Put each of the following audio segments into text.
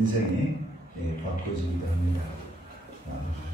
인생이 바꿔지기도 합니다.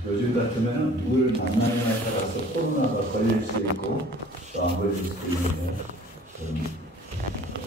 요즘 같으면 누구를 만나느냐에 따라서 코로나가 걸릴 수 있고 또 안 걸릴 수도 있는데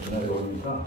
옛날에 보니까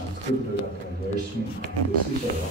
마스크들을 갖다가 열심히 많이 쓰셔요.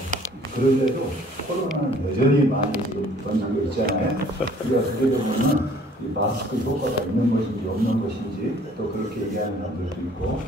그런데도 코로나는 여전히 많이 지금 번지고 있잖아요. 그래서 그러다 보면 이 마스크 효과가 있는 것인지 없는 것인지 또 그렇게 얘기하는 사람들도 있고,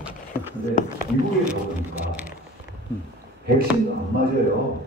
근데 미국에 가보니까 백신도 안 맞아요.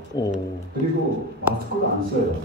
그리고 마스크도 안 써요.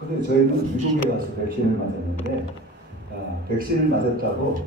근데 저희는 미국에 가서 백신을 맞았는데 백신을 맞았다고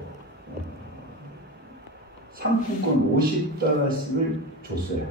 상품권 50달러씩을 줬어요.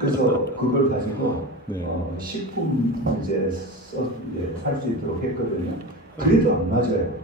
그래서 그걸 가지고 식품 이제 살 수 있도록 했거든요. 그래도 안 맞아요.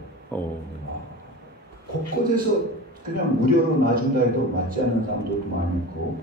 곳곳에서 그냥 무료로 놔준다 해도 맞지 않는 사람들도 많이 있고,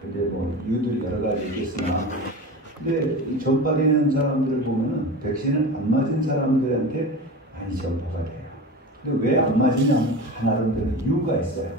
근데 뭐 이유들이 여러 가지 있겠으나, 근데 전파되는 사람들을 보면은 백신을 안 맞은 사람들한테 많이 전파가 돼요. 근데 왜 안 맞으냐면 나름대로 이유가 있어요.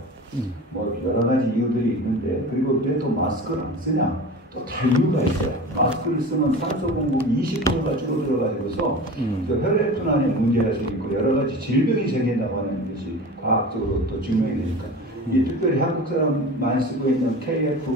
뭐 여러 가지 이유들이 있는데, 그리고 왜 또 마스크를 안 쓰냐? 또 다 이유가 있어요. 마스크를 쓰면 산소 공급이 20%가 줄어들어가지고서 혈액순환에 문제가 생기고 여러 가지 질병이 생긴다고 하는 것이 과학적으로 또 증명이 되니까. 이 특별히 한국 사람 많이 쓰고 있는 KF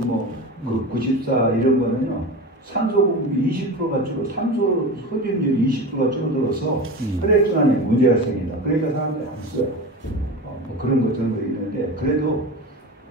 그 94 이런 거는요, 산소 공급이 20%가 산소 흡입률이 20%가 줄어들어서 혈액순환에 문제가 생긴다. 그러니까 사람들이 안 써요. 뭐 그런 거 있는데, 그래도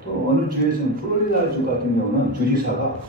또 어느 주에서는 플로리다 주 같은 경우는 주지사가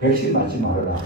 백신 맞지 말아라,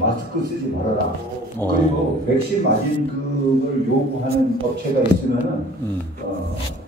마스크 쓰지 말아라, 그리고 백신 맞은 그걸 요구하는 업체가 있으면은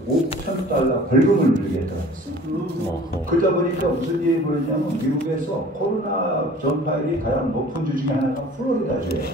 $5,000 벌금을 물리겠다고 했어요. 그러다 보니까 무슨 일이 벌어지냐면 미국에서 코로나 전파율이 가장 높은 주 중에 하나가 플로리다주예요.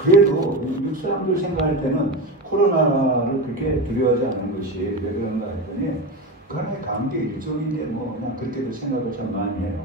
그래도 미국 사람들 생각할 때는 코로나를 그렇게 두려워하지 않는 것이 왜 그런가 했더니, 그 하나의 감기 일종인데 뭐 그냥 그렇게도 생각을 참 많이 해요.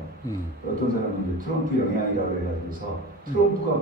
어떤 사람은 트럼프 영향이라고 해가지고서 트럼프가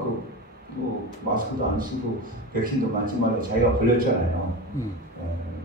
뭐 마스크도 안 쓰고 백신도 맞지 말라 자기가 걸렸잖아요.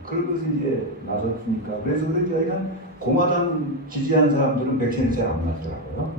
그런 것을 이제 나섰으니까. 그래서 그런지 저희는 공화당 지지하는 사람들은 백신을 잘 안 맞더라고요.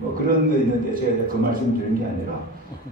뭐 그런 거 있는데 제가 그 말씀 드린 게 아니라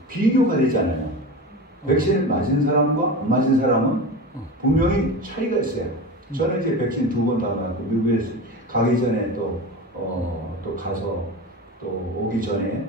비교가 되잖아요. 백신을 맞은 사람과 안 맞은 사람은 분명히 차이가 있어요. 저는 이제 백신 2번 다 맞고 미국에서 가기 전에 또 가서 또 오기 전에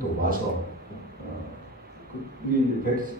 또 와서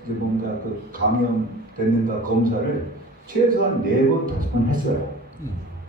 뭔가 그 감염 됐는가 검사를 최소한 4번, 5번 했어요.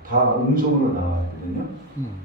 다 음성으로 나왔거든요.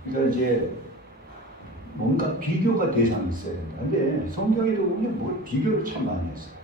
그러니까 이제 뭔가 비교가 대상이 있어야 된다. 근데 성경에도 보면 뭘 비교를 참 많이 했어요.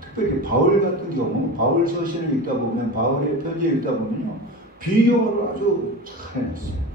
특별히 바울 같은 경우, 바울 서신을 읽다 보면, 바울의 편지를 읽다 보면요, 비교를 아주 잘 해놨어요.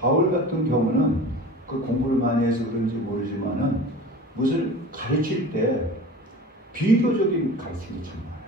바울 같은 경우는 그 공부를 많이 해서 그런지 모르지만은 무엇을 가르칠 때 비교적인 가르침이 참 많아요.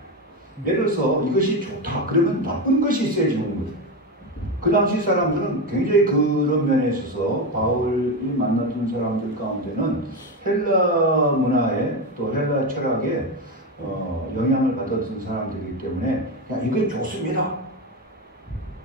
예를 들어서 이것이 좋다 그러면 나쁜 것이 있어야 좋은 거예요. 그 당시 사람들은 굉장히 그런 면에 있어서 바울이 만났던 사람들 가운데는 헬라 문화에 또 헬라 철학에 영향을 받았던 사람들이기 때문에 야 이건 좋습니다,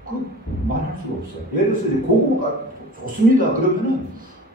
그 말할 수가 없어요. 예를 들어서 이제 고구마가 좋습니다 그러면은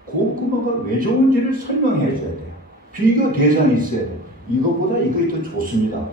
고구마가 왜 좋은지를 설명해 줘야 돼요. 비교 대상이 있어야 돼요. 이것보다 이것이 더 좋습니다.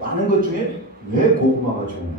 많은 것 중에 왜 고구마가 좋으냐,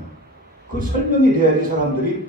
그 설명이 돼야지 사람들이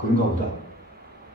그런가 보다.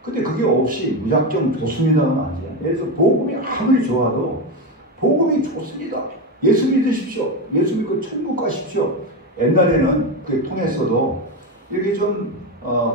근데 그게 없이 무작정 좋습니다는 아니에요. 예를 들어서 복음이 아무리 좋아도 복음이 좋습니다, 예수 믿으십시오, 예수 믿고 천국 가십시오, 옛날에는 그게 통했어도 이렇게 좀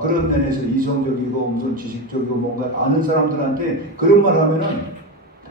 그런 면에서 이성적이고 무슨 지식적이고 뭔가 아는 사람들한테 그런 말 하면은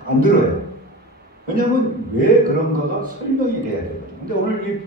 안 들어요. 왜냐하면 왜 그런가가 설명이 돼야 되거든요. 근데 오늘 이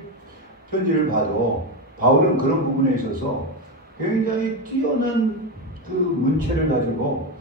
편지를 봐도 바울은 그런 부분에 있어서 굉장히 뛰어난 그 문체를 가지고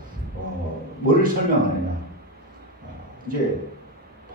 뭐를 설명하느냐. 이제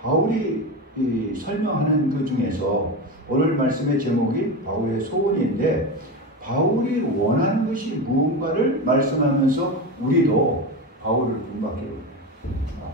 바울이 이 설명하는 그 중에서 오늘 말씀의 제목이 바울의 소원인데, 바울이 원하는 것이 무언가를 말씀하면서 우리도 바울을 본받기로 해요.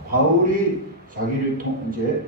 바울이 자기를 이제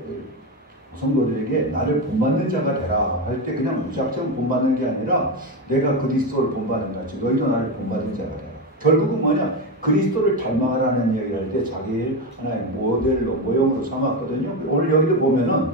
성도들에게 나를 본받는 자가 되라 할 때 그냥 무작정 본받는 게 아니라 내가 그리스도를 본받는 같이 너희도 나를 본받는 자가 되라. 결국은 뭐냐? 그리스도를 닮아가라는 얘기를 할 때 자기의 하나의 모델로, 모형으로 삼았거든요. 오늘 여기도 보면은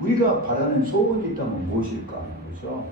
우리가 바라는 소원이 있다면 무엇일까? 그렇죠?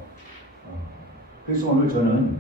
그래서 오늘 저는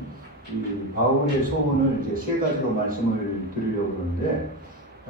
이 바울의 소원을 이제 세 가지로 말씀을 드리려고 그러는데,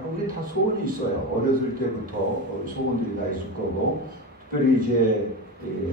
우리 다 소원이 있어요. 어렸을 때부터 소원들이 다 있을 거고, 특별히 이제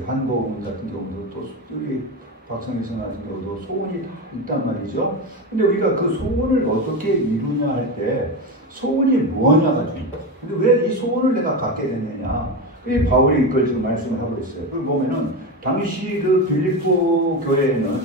한국문 같은 경우도 또 우리 박성희선 같은 경우도 소원이 다 있단 말이죠. 근데 우리가 그 소원을 어떻게 이루냐 할 때 소원이 뭐냐가 중요해요. 근데 왜 이 소원을 내가 갖게 됐느냐? 이 바울이 이걸 지금 말씀을 하고 있어요. 그걸 보면은 당시 그 빌립보 교회에는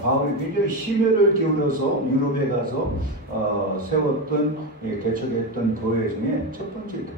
바울이 굉장히 심혈을 기울여서 유럽에 가서 세웠던, 개척했던 교회 중에 첫 번째 교회.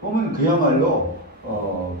보면 그야말로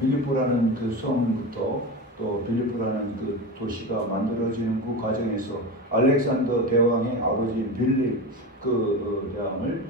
빌립보라는 그 성부터 또 빌립보라는 그 도시가 만들어지는 그 과정에서 알렉산더 대왕의 아버지 빌립 그 대왕을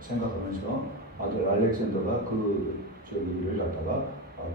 생각하면서 아들 알렉산더가 그 저기를 갖다가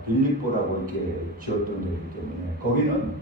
빌립보라고 이렇게 지었던 데이기 때문에 거기는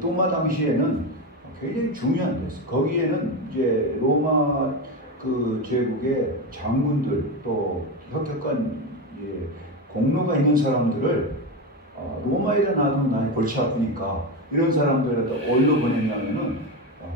또마 당시에는 굉장히 중요한 데였어요. 거기에는 이제 로마 그 제국의 장군들 또 혁혁한 공로가 있는 사람들을 로마에다 놔두면 나이 골치 아프니까 이런 사람들을 갖다 어디로 보냈냐면은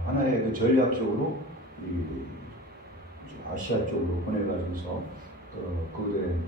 하나의 그 전략적으로 아시아 쪽으로 보내가지고서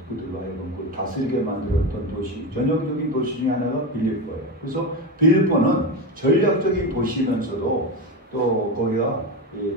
그들로 하여금 그 다스리게 만들었던 도시, 전형적인 도시 중에 하나가 빌립보예요. 그래서 빌립보는 전략적인 도시면서도 또 거기가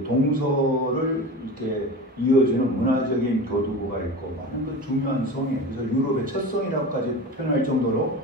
동서를 이렇게 이어지는 문화적인 교두보가 있고 많은 그 중요한 성이에요. 그래서 유럽의 첫 성이라고까지 표현할 정도로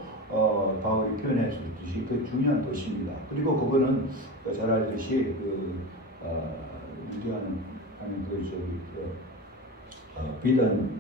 바울이 표현해 주듯이 그 중요한 도시입니다. 그리고 그거는 잘 알듯이 유대하는 비단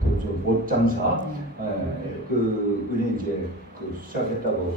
뭐죠 옷 장사 그분이 이제 시작했다고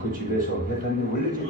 그 집에서 했는데 원래 이제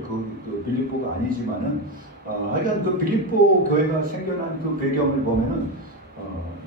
그 빌립보가 아니지만은 하여간 그 빌립보 교회가 생겨난 그 배경을 보면은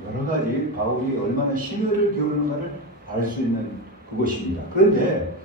여러 가지 바울이 얼마나 심혈을 기울이는가를 알 수 있는 그것입니다. 그런데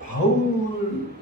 바울은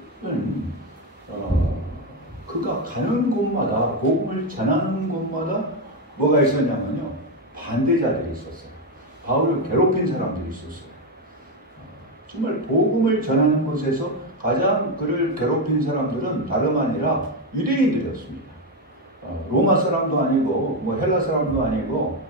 그가 가는 곳마다 복음을 전하는 곳마다 뭐가 있었냐면요, 반대자들이 있었어요. 바울을 괴롭힌 사람들이 있었어요. 정말 복음을 전하는 곳에서 가장 그를 괴롭힌 사람들은 다름 아니라 유대인들이었습니다. 로마 사람도 아니고 뭐 헬라 사람도 아니고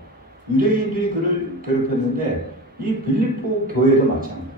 유대인들이 그를 괴롭혔는데 이 빌립보 교회도 마찬가지예요.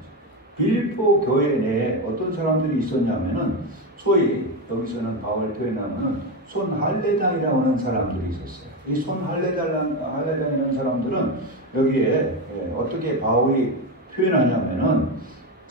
빌립보 교회 내에 어떤 사람들이 있었냐면은 소위 여기서는 바울 표현하면은 손할례당이라고 하는 사람들이 있었어요. 이 손할례당이라는 사람들은 여기에 어떻게 바울이 표현하냐면은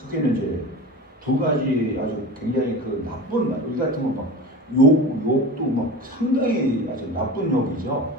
그게는 이제 두 가지 아주 굉장히 그 나쁜 우리 같으면 막 욕도 막 상당히 아주 나쁜 욕이죠.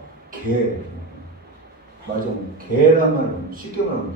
말하자면 개란 말은 쉽게 말하면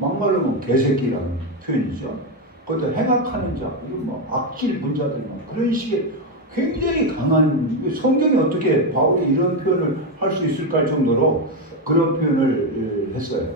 막말로 하면 개새끼라는 표현이죠. 그것도 행악하는 자, 이런 뭐 악질 분자들 막 그런 식의 굉장히 강한 성경이 어떻게 바울이 이런 표현을 할 수 있을까 할 정도로 그런 표현을 했어요.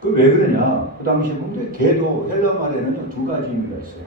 그 왜 그러냐? 그 당시에 보면 개도 헬라 말에는 두 가지 의미가 있어요.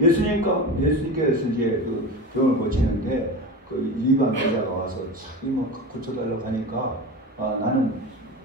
예수님께서 이제 그 병을 고치는데 그 이방 여자가 와서 자기 뭐 고쳐달라고 하니까 나는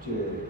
이제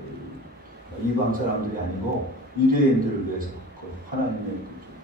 이방 사람들이 아니고 유대인들을 위해서 그 하나님의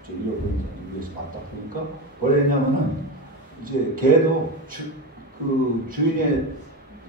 잃어버린 자를 위해서 왔다 보니까 원래냐면은 이제 개도 그 주인의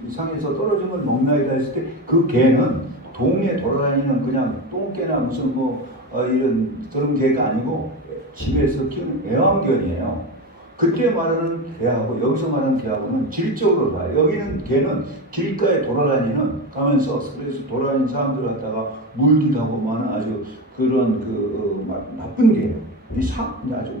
상에서 떨어진 걸 먹나이다 했을 때 그 개는 동네에 돌아다니는 그냥 똥개나 무슨 뭐 이런 그런 개가 아니고 집에서 키우는 애완견이에요. 그때 말하는 개하고 여기서 말하는 개하고는 질적으로 달라요. 여기는 개는 길가에 돌아다니는 가면서 그래서 돌아다니는 사람들 갖다가 물기도 하고 많은 아주 그런 나쁜 개예요. 아주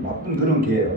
나쁜 그런 개예요.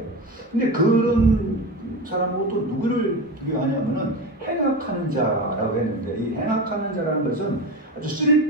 근데 그런 사람하고 또 누구를 비교하냐면은 행악하는 자라고 했는데 이 행악하는 자라는 것은 아주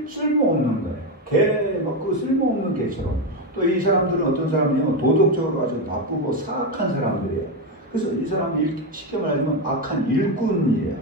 쓸모없는 거예요. 개 막 그 쓸모없는 개처럼. 또 이 사람들은 어떤 사람이냐면 도덕적으로 아주 나쁘고 사악한 사람들이에요. 그래서 이 사람이 쉽게 말하자면 악한 일꾼이에요.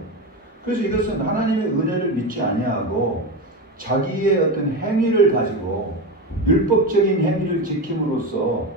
그래서 이것은 하나님의 은혜를 믿지 아니하고 자기의 어떤 행위를 가지고 율법적인 행위를 지킴으로써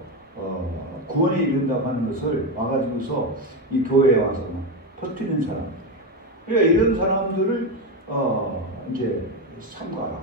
구원에 이른다고 하는 것을 와가지고서 이 교회에 와서 퍼뜨리는 사람. 그러니까 이런 사람들을 이제 삼가라.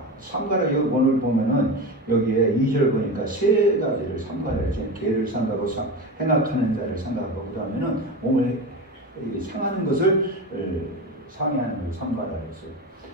여기 오늘 보면은 여기에 2절 보니까 세 가지를 삼가라. 개를 삼가고 행악하는 자를 삼가고 그 다음에는 몸을 상하는 것을 상해하는 것을 삼가라 했어요.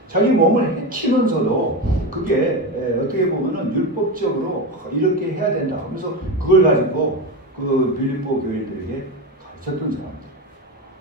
자기 몸을 해치면서도 그게 어떻게 보면은 율법적으로 이렇게 해야 된다 하면서 그걸 가지고 그 빌립보 교인들에게 가르쳤던 사람들.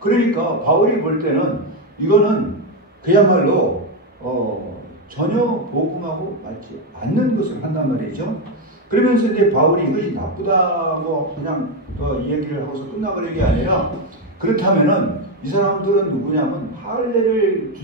그러니까 바울이 볼 때는 이거는 그야말로 전혀 복음하고 맞지 않는 것을 한단 말이죠. 그러면서 이제 바울이 이것이 나쁘다고 그냥 이 얘기를 하고서 끝나버리는 게 아니라 그렇다면은 이 사람들은 누구냐면 할례를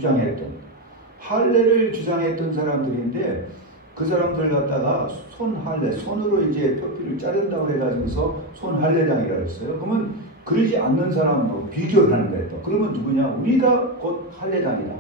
주장했던 사람들인데 그 사람들 갖다가 손으로 이제 표피를 자른다고 해가지고서 손할례당이라고 했어요. 그러면 그러지 않는 사람하고 비교를 하는 거예요. 그러면 누구냐? 우리가 곧 할례당이다.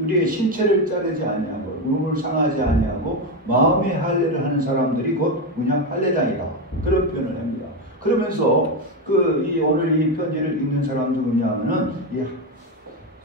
우리의 신체를 자르지 아니하고 몸을 상하지 아니하고 마음의 할례를 하는 사람들이 곧 그냥 할례당이다. 그런 표현을 합니다. 그러면서 이 오늘 이 편지를 읽는 사람도 뭐냐면은 이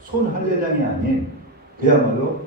손할례당이 아닌 그야말로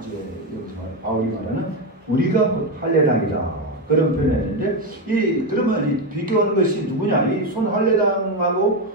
이제 여기서 바울이 말하는 우리가 곧 할례당이다. 그런 표현했는데 그러면 이 비교하는 것이 누구냐? 이 손할례당하고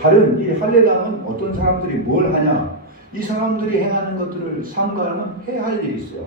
다른 이 할례당은 어떤 사람들이 뭘 하냐? 이 사람들이 행하는 것들을 삼가하면 해야 할 일이 있어요.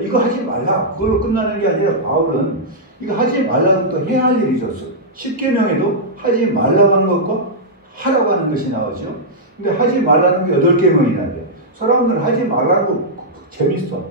이거 하지 말라. 그걸로 끝나는 게 아니라 바울은 이거 하지 말라고 또 해야 할 일이 있었어. 10계명에도 하지 말라고 하는 것과 하라고 하는 것이 나오죠. 근데 하지 말라는 게 8계명이나 돼. 사람들은 하지 말라고 재밌어.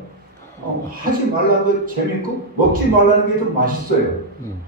하지 말라는 게 재밌고 먹지 말라는 게 더 맛있어요.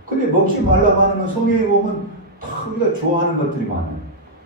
근데 먹지 말라고 하는 건 성경에 보면 다 우리가 좋아하는 것들이 많아요.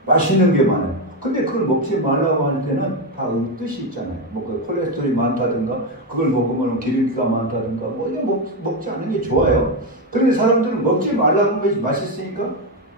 맛있는 게 많아요. 근데 그걸 먹지 말라고 할 때는 다 뜻이 있잖아요. 뭐 콜레스테롤이 많다든가 그걸 먹으면 기름기가 많다든가 먹지 않는 게 좋아요. 그런데 사람들은 먹지 말라고 하는 것이 맛있으니까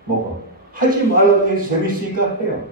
먹어. 하지 말라고 하는 게 재밌으니까 해요.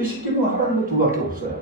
쉽게 보면 하라는 거 2밖에 없어요.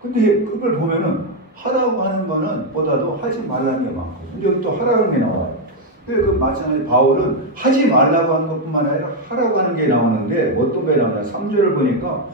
근데 그걸 보면은 하라고 하는 거는 보다도 하지 말라는 게 많고 여기 또 하라는 게 나와요. 그 마찬가지 바울은 하지 말라고 하는 것뿐만 아니라 하라고 하는 게 나오는데 어떤 게 나오냐? 3절을 보니까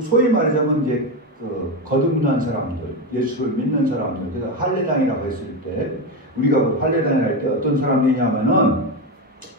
소위 말하자면 이제 거듭난 사람들, 예수를 믿는 사람들, 그래서 할례당이라고 했을 때 우리가 할례당이라 할 때 어떤 사람이냐면은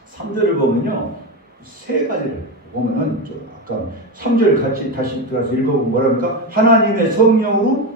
3절을 보면요 3가지를 보면은 아까 3절 같이 다시 들어가서 읽어보면 뭐랍니까? 하나님의 성령으로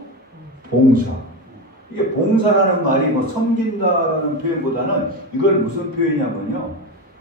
봉사. 이게 봉사라는 말이 뭐 섬긴다라는 표현보다는 이걸 무슨 표현이냐면요.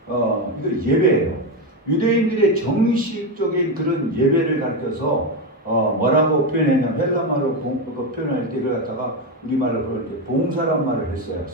이거 예배예요. 유대인들의 정식적인 그런 예배를 가르쳐서 뭐라고 표현했냐면 헬라말로 표현할 때 이걸 갖다가 우리말로 그럴 때 봉사란 말을 했어요.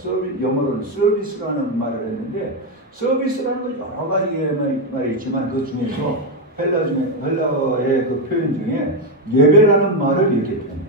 영어로는 서비스라는 말을 했는데 서비스라는 건 여러 가지 말이 있지만 그 중에서 헬라어의 그 표현 중에 예배라는 말을 이렇게 표현해요.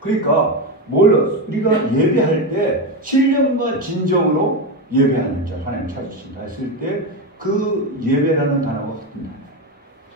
그러니까 우리가 예배할 때 신령과 진정으로 예배하는 자 하나님 찾으신다 했을 때 그 예배라는 단어가 같은 단어예요.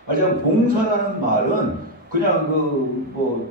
하지만 봉사라는 말은 그냥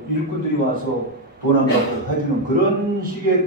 일꾼들이 와서 돈 안 받고 해주는 그런 식의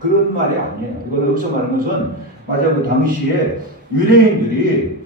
그런 말이 아니에요. 이걸 여기서 말하는 것은 맞아 그 당시에 유대인들이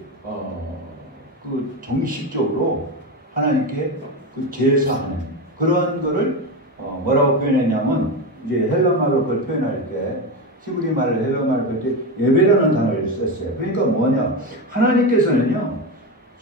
그 정식적으로 하나님께 그 제사하는 그런 거를 뭐라고 표현했냐면 이제 헬라말로 그걸 표현할 때 히브리 말을 헬라말로 표현할 때 예배라는 단어를 썼어요. 그러니까 뭐냐? 하나님께서는요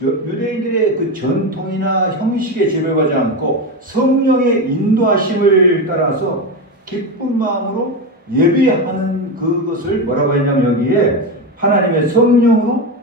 유대인들의 그 전통이나 형식에 제배하지 않고 성령의 인도하심을 따라서 기쁜 마음으로 예배하는 그것을 뭐라고 했냐면 여기에 하나님의 성령으로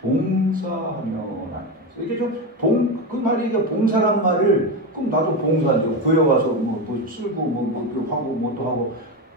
봉사하며 이게 그 말이 봉사란 말을 그럼 나도 봉사하죠. 구해와서 뭐 쓰고 하고 또 하고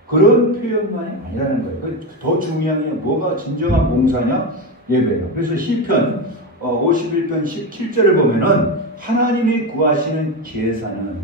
그런 표현만이 아니라는 거예요. 더 중요한 게 뭐가 진정한 봉사냐? 예배예요. 그래서 시편 51편 17절을 보면은 하나님이 구하시는 제사는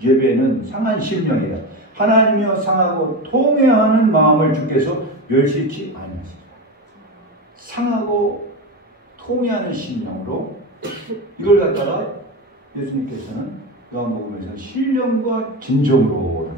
예배는 상한 심령이다. 하나님이여 상하고 통회하는 마음을 주께서 멸시치 아니하시리라. 상하고 통회하는 심령으로 이걸 갖다가 예수님께서는 요한복음에서 신령과 진정으로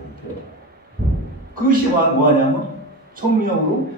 그것이 뭐하냐면 성령으로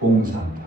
봉사한다.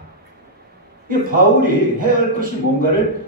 이게 바울이 해야 할 것이 뭔가를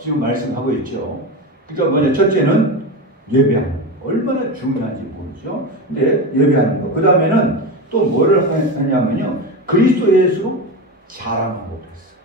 지금 말씀하고 있죠. 그러니까 뭐냐, 첫째는 예배하는 거. 얼마나 중요한지 모르죠. 근데 예배하는 거. 그 다음에는 또 뭐를 하냐면요, 그리스도 예수로 자랑하고 그랬어요.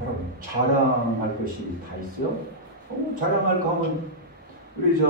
여러분, 자랑할 것이 다 있어요. 자랑할 거 하면 우리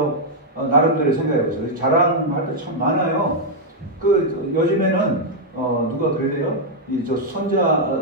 나름대로 생각해보세요. 자랑할 거 참 많아요. 요즘에는 누가 그래요?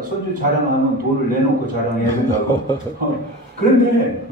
손주 자랑하면 돈을 내놓고 자랑해야 된다고. 그런데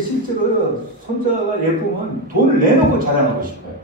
실제로 손자가 예쁘면 돈을 내놓고 자랑하고 싶어요.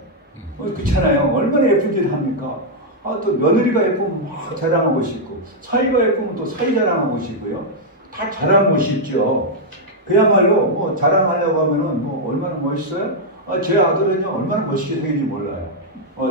그렇잖아요. 얼마나 예쁘긴 합니까? 또 며느리가 예쁘면 막 자랑하고 싶고, 사위가 예쁘면 또 사위 자랑하고 싶고요. 다 자랑하고 싶죠. 그야말로 뭐 자랑하려고 하면은 얼마나 멋있어요? 제 아들은요, 얼마나 멋있게 생긴지 몰라요.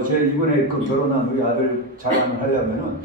제가 이번에 결혼한 우리 아들 자랑을 하려면은,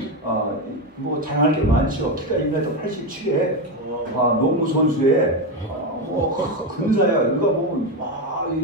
뭐 자랑할 게 많죠. 키가 1m87에, 농구 선수에, 근사야. 누가 보면,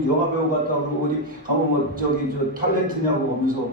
영화 배우 같다고 그러고, 어디 가면 탤런트냐고 하면서,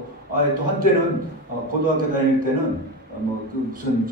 또 한때는, 고등학교 다닐 때는, 무슨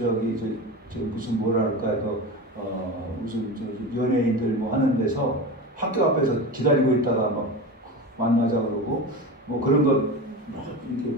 뭐랄까, 무슨 연예인들 뭐 하는 데서 학교 앞에서 기다리고 있다가 막 만나자 그러고, 뭐 그런 거, 이렇게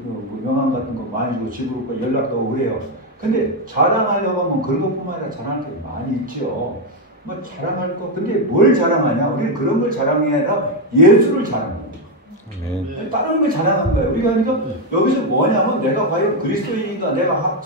명함 같은 거 많이 주고 집으로 연락도 오고 그래요. 근데 자랑하려고 하면 그런 것뿐만 아니라 자랑할 게 많이 있죠. 뭐 자랑할 거, 근데 뭘 자랑하냐? 우리는 그런 걸 자랑이 아니라 예수를 자랑합니다. 네. 다른 걸 자랑한 거예요. 우리가 그러니까 여기서 뭐냐면 내가 과연 그리스도인인가, 내가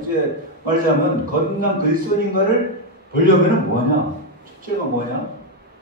이제 말하자면 건강 그리스도인인가를 보려면은 뭐냐? 첫째가 뭐냐?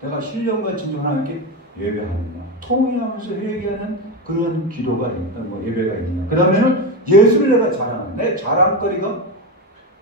내가 신령과 진정 하나님께 예배하느냐, 통회하면서 회개하는 그런 기도가 있나, 예배가 있느냐. 그 다음에는 예수를 내가 자랑하는, 내 자랑거리가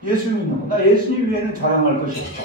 예수님이냐. 나 예수님 외에는 자랑할 것이 없다.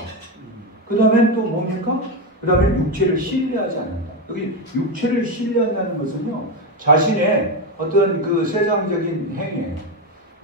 그 다음엔 또 뭡니까? 그 다음에 육체를 신뢰하지 않는다. 여기 육체를 신뢰한다는 것은요, 자신의 어떤 그 세상적인 행위예요.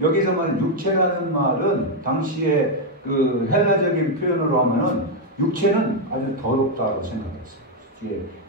여기서 말하는 육체라는 말은 당시에 그 헬라적인 표현으로 하면은 육체는 아주 더럽다고 생각했어요.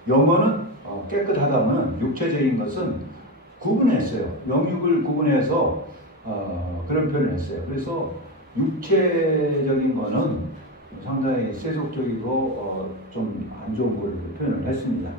영어는 깨끗하다면 육체적인 것은 구분했어요. 영육을 구분해서 그런 표현을 했어요. 그래서 육체적인 거는 상당히 세속적이고 좀 안 좋은 걸로 표현을 했습니다.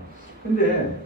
근데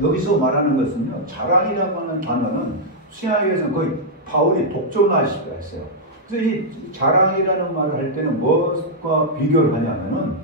여기서 말하는 것은요, 자랑이라고 하는 단어는 신약에서는 거의 바울이 독점하시고 했어요. 그래서 이 자랑이라는 말을 할 때는 무엇과 비교를 하냐면은,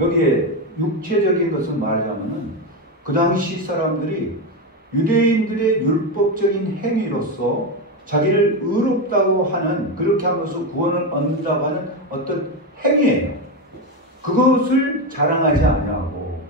여기에 육체적인 것을 말하자면은 그 당시 사람들이 유대인들의 율법적인 행위로서 자기를 의롭다고 하는, 그렇게 하면서 구원을 얻는다고 하는 어떤 행위예요. 그것을 자랑하지 아니하고,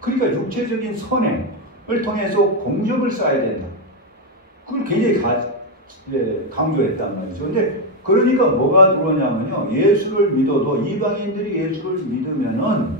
그러니까 육체적인 선행을 통해서 공적을 쌓아야 된다. 그걸 굉장히 강조했단 말이죠. 근데 그러니까 뭐가 들어오냐면요, 예수를 믿어도 이방인들이 예수를 믿으면은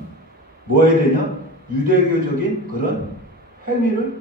뭐 해야 되냐? 유대교적인 그런 행위를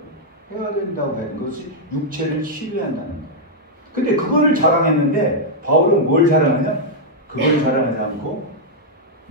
해야 된다고 하는 것이 육체를 신뢰한다는 거예요. 근데 그거를 자랑했는데 바울은 뭘 자랑하냐? 그걸 자랑하지 않고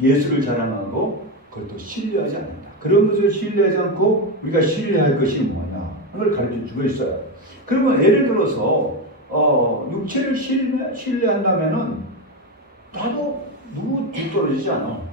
예수를 자랑하고 그것도 신뢰하지 않는다. 그런 것을 신뢰하지 않고 우리가 신뢰할 것이 뭐냐? 그걸 가르쳐 주고 있어요. 그러면 예를 들어서 육체를 신뢰한다면은 나도 누구 뒤떨어지지 않아.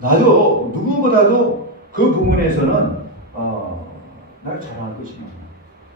나도 누구보다도 그 부분에서는 날 자랑할 것이 많아.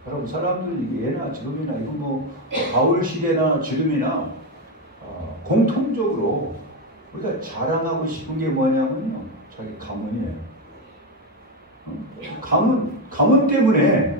여러분, 사람들 예나 지금이나 이거 뭐 바울 시대나 지금이나 공통적으로 우리가 자랑하고 싶은 게 뭐냐면요, 자기 가문이에요. 가문 때문에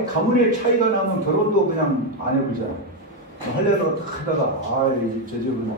이 가문의 차이가 나면 결혼도 그냥 안 해보잖아요. 하려다가 딱 하다가 저 집은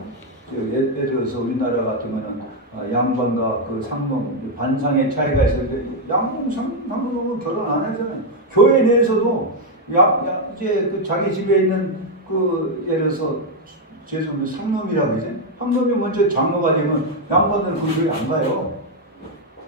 예를 들어서 우리나라 같으면은 양반과 그 상놈 반상의 차이가 있을 때 양놈 상놈은 결혼 안 하잖아요. 교회 내에서도 이제 그 자기 집에 있는 그 예를 들어서 죄송해요, 상놈이라고 이제 상놈이 먼저 장로가 되면 양반들은 그 교회 안 가요.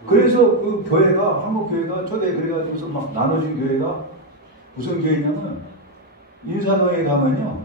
그래서 그 교회가 한국 교회가 초대 그래가지고서 막 나눠진 교회가 무슨 교회냐면 인사동에 가면요,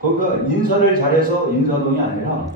거기가 인사를 잘해서 인사동이 아니라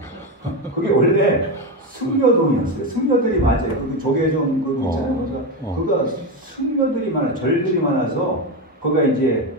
그게 원래 승려동이었어요. 승려들이 많아요. 거기 조계종 그 있잖아요. 거기가 승려들이 많아, 절들이 많아서 거기가 이제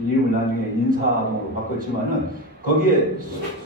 이름을 나중에 인사동으로 바꿨지만은 거기에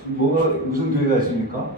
무슨 교회가 있습니까?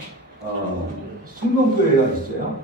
승동교회가 있어요.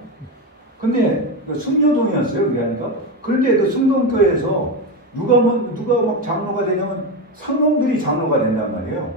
근데 그 승려동이었어요. 그게 하니까. 그런데 그 승동교회에서 누가 막 장로가 되냐면 상놈들이 장로가 된단 말이에요.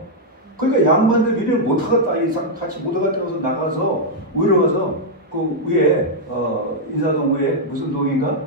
그러니까 양반들 일을 못하겠다, 같이 못하겠다고 나가서 위로 가서 그 위에 인사동 위에 무슨 동인가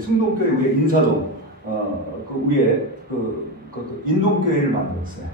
승동교회 위에 인사동 그 위에 그 인동교회를 만들었어요.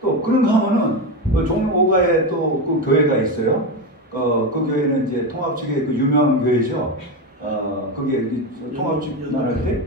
또 그런가 하면은 종로 5가에 또 그 교회가 있어요. 그 교회는 이제 통합측의 그 유명한 교회죠. 그게 통합측 나갈 때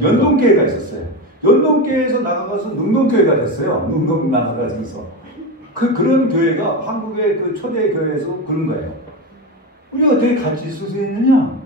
연동교회가 있었어요. 연동교회에서 나가서 능동교회가 됐어요. 능동 나가가지고서 그런 교회가 한국의 그 초대 교회에서 그런 거예요. 우리가 어떻게 같이 있을 수 있느냐?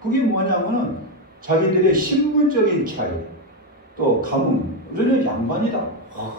그게 뭐냐면은 자기들의 신분적인 차이, 또 가문, 우리는 양반이다.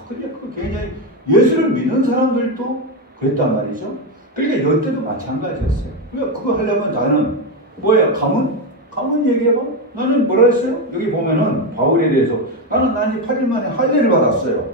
근데 그 굉장히 예수를 믿는 사람들도 그랬단 말이죠. 그러니까 연때도 마찬가지였어요. 그러니까 그거 하려면 나는 뭐야? 가문 얘기해봐. 나는 뭐라 했어요? 여기 보면은 바울에 대해서 나는 8일 만에 할례를 받았어요.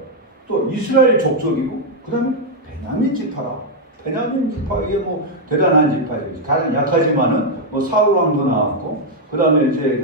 또 이스라엘 족속이고 그 다음에 베냐민 지파라. 베냐민 지파 이게 뭐 대단한 지파죠. 가장 약하지만은 뭐 사울 왕도 나왔고 그 다음에 이제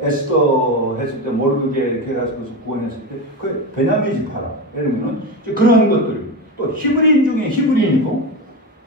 에스더 했을 때 모르드게 이렇게 해가지고 구원했을 때 그 베냐민 지파라. 이러면은 그런 것들 또 히브리인 중에 히브리인이고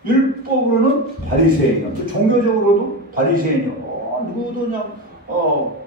율법으로는 바리새인이요. 또 종교적으로도 바리새인이요. 누구도 그냥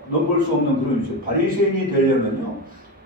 넘볼 수 없는 그런 위치. 바리새인이 되려면요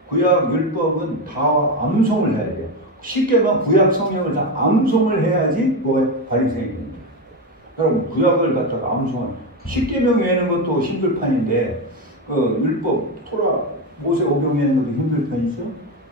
구약 율법은 다 암송을 해야 돼요. 쉽게 말하면 구약 성경을 다 암송을 해야지 뭐가 바리새인입니다. 여러분 구약을 갖다가 암송을 십계명 외우는 것도 힘들 판인데 율법 토라 모세오경 외우는 것도 힘들 편이죠.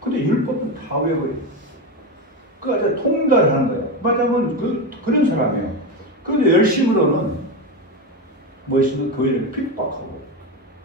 근데 율법은 다 외워요. 그러니까 통달하는 거예요. 말하자면 그런 사람이에요. 그런데 열심으로는 무엇이든 교회를 핍박하고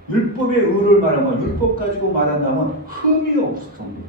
율법의 의를 말하면 율법 가지고 말한다면 흠이 없을 정도.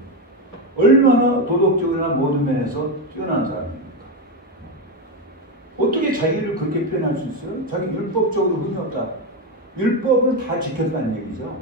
얼마나 도덕적이나 모든 면에서 뛰어난 사람입니까? 어떻게 자기를 그렇게 표현할 수 있어요? 자기 율법적으로 흠이 없다. 율법을 다 지켰다는 얘기죠.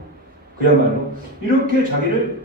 그야말로 이렇게 자기를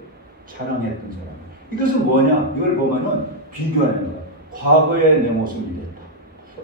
자랑했던 사람. 이것은 뭐냐? 이걸 보면은 비교하는 거야. 과거의 내 모습이 됐다.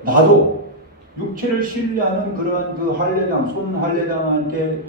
나도 육체를 신뢰하는 그러한 그 할례당, 손 할례당한테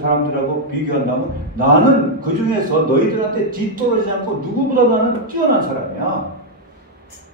사람들하고 비교한다면 나는 그 중에서 너희들한테 뒤떨어지지 않고 누구보다 나는 뛰어난 사람이야.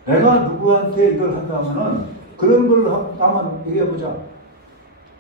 내가 누구한테 이걸 한다면은 그런 걸 한번 얘기해보자.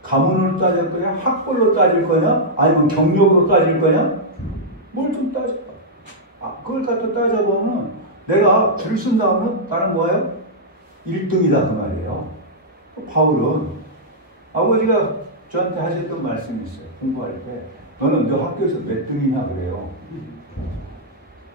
가문으로 따질 거냐? 학벌로 따질 거냐? 아니면 경력으로 따질 거냐? 뭘 좀 따질까? 그걸 갖다 따져보면 내가 줄 쓴 다음은 나는 뭐예요? 1등이다 그 말이에요. 바울은 아버지가 저한테 하셨던 말씀이 있어요. 공부할 때 너는 너 학교에서 몇 등이냐 그래요.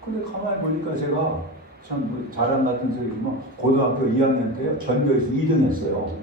근데 가만히 보니까 제가 참 자랑 같은 소리지만 고등학교 2학년 때요 전교에서 2등 했어요.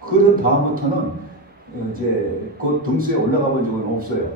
그런 다음부터는 이제 그 등수에 올라가 본 적은 없어요.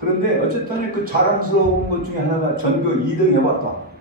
그런데 어쨌든 그 자랑스러운 것 중에 하나가 전교 2등 해봤다.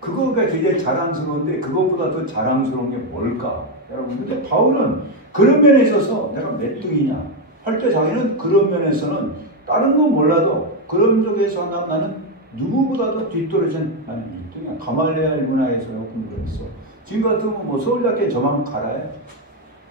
그거가 굉장히 자랑스러운데 그것보다 더 자랑스러운 게 뭘까? 여러분, 근데 바울은 그런 면에 있어서 내가 몇 등이냐 할 때 자기는 그런 면에서는 다른 건 몰라도 그런 쪽에서 나는 누구보다도 뒤떨어진 나는 1등이야. 가말리알 문화에서 공부를 했어. 지금 같으면 뭐 서울대학교 저만 가라요.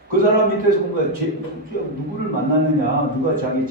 그 사람 밑에서 공부해. 누구를 만났느냐, 누가 자기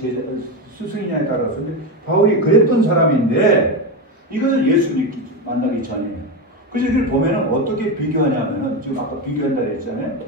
스승이냐에 따라서. 근데 바울이 그랬던 사람인데 이것은 예수 만나기 전이에요. 그래서 이걸 보면은 어떻게 비교하냐면은 지금 아까 비교한다 했잖아요.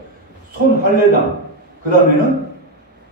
손 할례당, 그 다음에는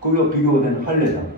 거기가 비교된 할례당.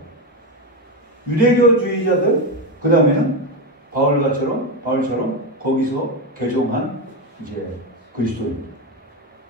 유대교주의자들, 그 다음에는 바울처럼 거기서 개종한 이제 그리스도인들.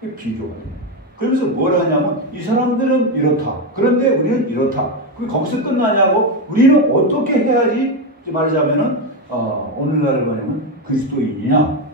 이게 비교가 돼요. 그러면서 뭘 하냐면 이 사람들은 이렇다. 그런데 우리는 이렇다. 그게 거기서 끝나냐고 우리는 어떻게 해야지 말하자면은 오늘날을 말하면 그리스도인이냐.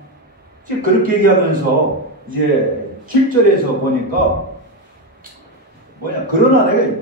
즉 그렇게 얘기하면서 이제 7절에서 보니까 뭐냐 그러나 내가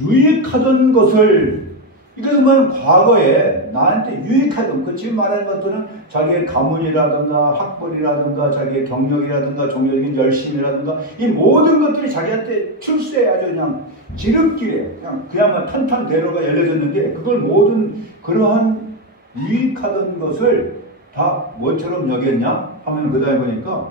유익하던 것을 이것은 뭐냐면 과거에 나한테 유익하던, 그 지금 말하는 것들은 자기의 가문이라든가 학벌이라든가 자기의 경력이라든가 종교적인 열심이라든가 이 모든 것들이 자기한테 출세에 아주 그냥 지름길에 그냥 탄탄대로가 열려졌는데, 그걸 모든 그러한 유익하던 것을 다 뭐처럼 여겼냐 하면 그 다음에 보니까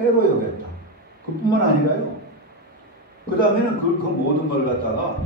해로 여겼다. 그뿐만 아니라요, 그 다음에는 그 모든 걸 갖다가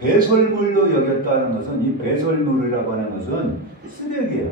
배설물로 여겼다는 것은, 이 배설물이라고 하는 것은 쓰레기예요.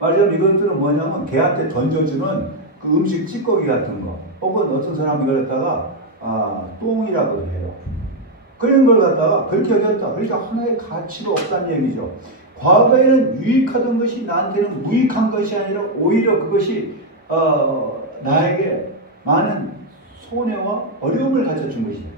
말하자면 이것들은 뭐냐면 개한테 던져주는 그 음식 찌꺼기 같은 거, 혹은 어떤 사람이 이걸 갖다가 똥이라고 해요. 그런 걸 갖다가 그렇게 여겼다. 그러니까 하나의 가치가 없다는 얘기죠. 과거에는 유익하던 것이 나한테는 무익한 것이 아니라 오히려 그것이 나에게 많은 손해와 어려움을 가져준 것이다.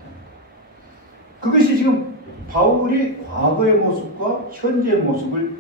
그것이 지금 바울이 과거의 모습과 현재의 모습을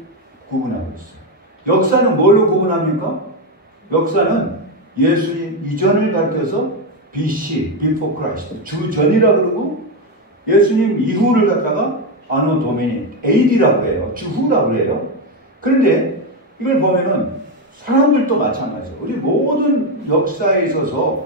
구분하고 있어요. 역사는 뭘로 구분합니까? 역사는 예수님 이전을 가르쳐서 BC, Before Christ, 주전이라 그러고, 예수님 이후를 갖다가 아노 도미니, AD라고 해요. 주후라고 해요. 그런데 이걸 보면은 사람들도 마찬가지예요. 우리 모든 역사에 있어서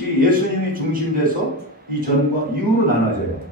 이 예수님이 중심돼서 이 전과 이후로 나눠져요.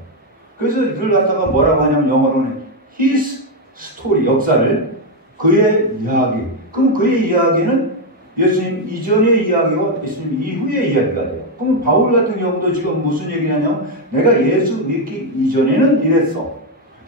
그래서 그걸 갖다가 뭐라고 하냐면 영어로는 his story, 역사를, 그의 이야기. 그럼 그의 이야기는 예수님 이전의 이야기와 예수님 이후의 이야기가 돼요. 그럼 바울 같은 경우도 지금 무슨 얘기냐면 내가 예수 믿기 이전에는 이랬어.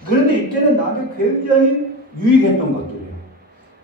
그런데 이때는 나한테 굉장히 유익했던 것들이에요.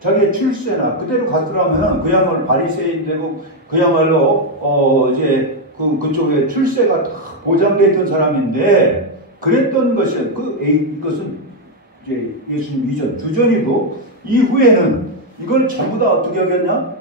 자기의 출세나 그대로 갔더라면은 그야말로 바리새인 되고 그야말로 이제 그쪽에 출세가 다 보장되어 있던 사람인데, 그랬던 것이 이것은 이제 예수님 이전 주전이고, 이후에는 이걸 전부 다 어떻게 하겠냐?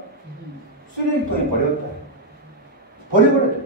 쓰레기통에 버렸다. 버려버렸다.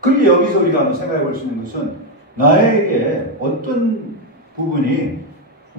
그런데 여기서 우리가 한번 생각해 볼 수 있는 것은, 나에게 어떤 부분이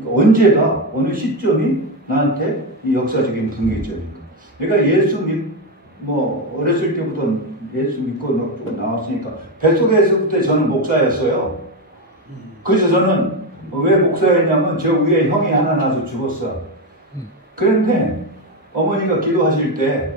언제가 어느 시점이 나한테 이 역사적인 분기점입니까? 내가 어렸을 때부터 예수 믿고 좀 나왔으니까 뱃속에서부터 저는 목사였어요. 그래서 저는 왜 목사였냐면 저 위에 형이 하나 나서 죽었어. 그런데 어머니가 기도하실 때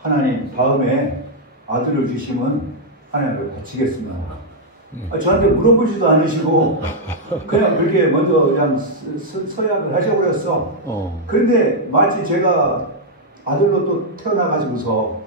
하나님 다음에 아들을 주시면 하나님을 바치겠습니다. 저한테 물어보지도 않으시고 그냥 그렇게 먼저 그냥 서약을 하셔버렸어. 그런데 마치 제가 아들로 또 태어나가지고서,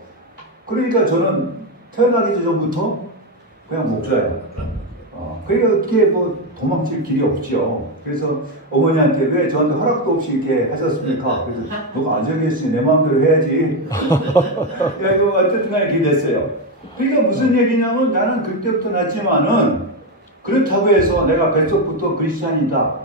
그러니까 저는 태어나기 전부터 그냥 목사예요. 그러니까 어떻게 도망칠 길이 없죠. 그래서 어머니한테 왜 저한테 허락도 없이 이렇게 하셨습니까? 그래서 너가 안 정했으니 내 마음대로 해야지. 이거 어쨌든 간에 이렇게 됐어요. 그러니까 무슨 얘기냐면, 나는 그때부터 났지만은 그렇다고 해서 내가 뱃속부터 그리스찬이다,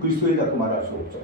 그리스도이다 그 말할 수 없어요.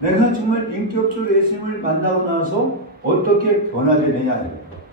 내가 정말 인격적으로 예수님을 만나고 나서 어떻게 변하게 되냐,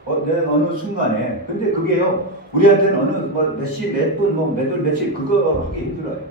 어느 순간에. 근데 그게요, 우리한테는 어느 몇 시, 몇 분, 몇 월, 며칠 그거 하기 힘들어요.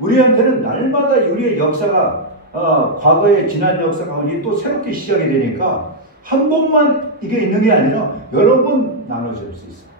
우리한테는 날마다 우리의 역사가 과거의 지난 역사가 또 새롭게 시작이 되니까 한 번만 이게 있는 게 아니라 여러 번 나눠질 수 있어요.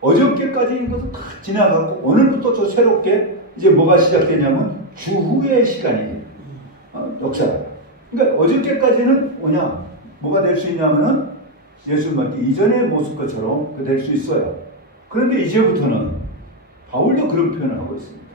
어저께까지 이것은 다 지나가고 오늘부터 또 새롭게 이제 뭐가 시작되냐면 주후의 시간이 역사다. 그러니까 어저께까지는 뭐가 될 수 있냐면은 예수 믿기 이전의 모습처럼 될 수 있어요. 그런데 이제부터는 바울도 그런 표현을 하고 있습니다.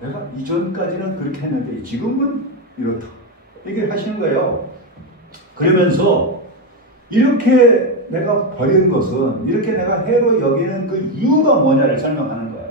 내가 이전까지는 그렇게 했는데 지금은 이렇다. 이게 하시는 거예요. 그러면서 이렇게 내가 버린 것은, 이렇게 내가 해로 여기는 그 이유가 뭐냐를 설명하는 거예요.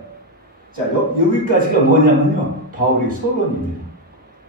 자, 여기까지가 뭐냐면요, 바울의 서론입니다.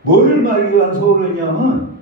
뭐를 말하기 위한 서론이냐면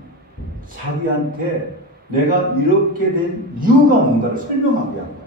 자기한테 내가 이렇게 된 이유가 뭔가를 설명하기 위한 거예요.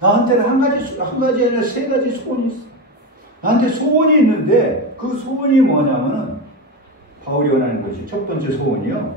나한테는 한 가지 아니라 세 가지 소원이 있어. 나한테 소원이 있는데 그 소원이 뭐냐면은 바울이 원하는 것이 첫 번째 소원이요,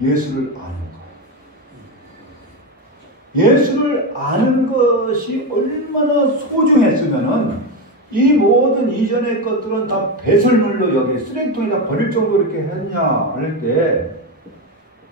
예수를 아는 거예요. 예수를 아는 것이 얼마나 소중했으면은 이 모든 이전의 것들은 다 배설물로 여기 쓰레기통에다 버릴 정도로 이렇게 했냐 할 때,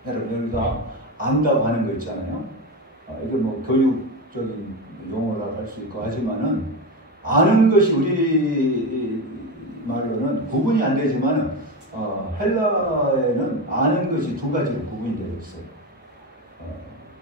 여러분 여기다 안다고 하는 거 있잖아요. 이게 교육적인 용어라 할 수 있고 하지만은 아는 것이 우리 말로는 구분이 안 되지만 헬라에는 아는 것이 두 가지로 구분이 되어 있어요.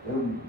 여러분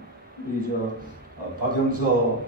박형서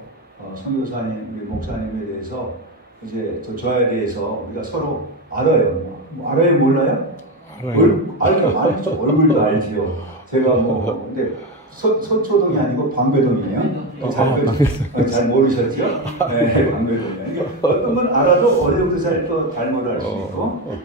선교사님, 우리 목사님에 대해서 이제 저에 대해서 우리가 서로 알아요. 알아요, 몰라요? 알아요. 알죠. 얼굴도 알지요. 제가 근데 서초동이 아니고 방배동이에요. 잘 모르셨죠? 네, 방배동이에요. 어떤 건 알아도 어느 정도 또 잘못 알 수 있고,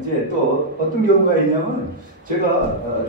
이제 또 어떤 경우가 있냐면, 제가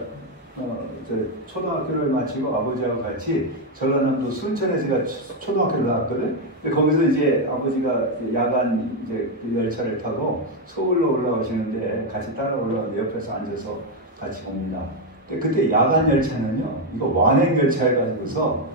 초등학교를 마치고 아버지하고 같이 전라남도 순천에 제가 초등학교를 나왔거든. 근데 거기서 이제 아버지가 야간 이제 열차를 타고 서울로 올라오시는데 같이 따라 올라오는데 옆에서 앉아서 같이 봅니다. 근데 그때 야간 열차는요, 이거 완행 열차 해가지고서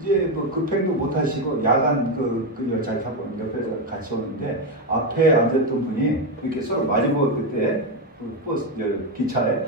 이제 급행도 못 하시고 야간 그 열차를 타고 옆에서 같이 오는데 앞에 앉았던 분이 이렇게 서로 마주보고 그때 그 버스 기차에.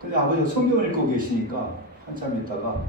근데 아버지가 성경을 읽고 계시니까 한참 있다가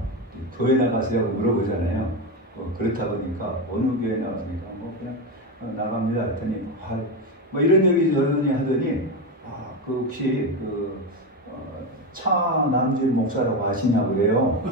교회 나가세요 하고 물어보잖아요. 그렇다 보니까 어느 교회 나가십니까? 그냥 나갑니다. 했더니 이런 얘기 저러니 하더니 그 혹시 차남진 목사라고 아시냐고 그래요.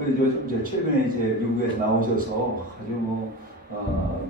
요즘 이제 최근에 이제 미국에서 나오셔서 아주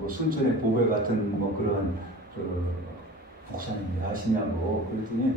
순천의 보배 같은 그런 목사님 아시냐고 그랬더니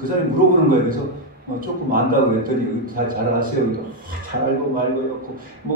그 사람이 물어보는 거예요. 그래서 조금 안다고 그랬더니 잘 아세요. 잘 알고 말고요.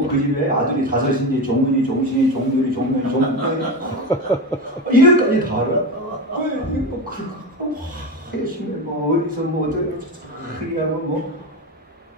그 집에 아들이 5인지 종근이 종신이 종들이 종면이 종문이 이래까지 다 알아. 열심히 어디서 어떻게 하고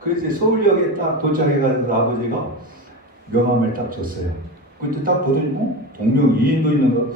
그래서 서울역에 딱 도착해가지고 아버지가 명함을 딱 줬어요. 그때 딱 보더니 동명 2인도 있는 거.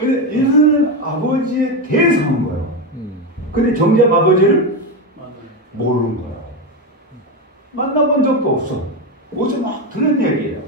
근데 얘는 아버지에 대해서 한 거예요. 근데 정작 아버지를 모르는 거야. 만나본 적도 없어. 어디서 막 들은 얘기예요.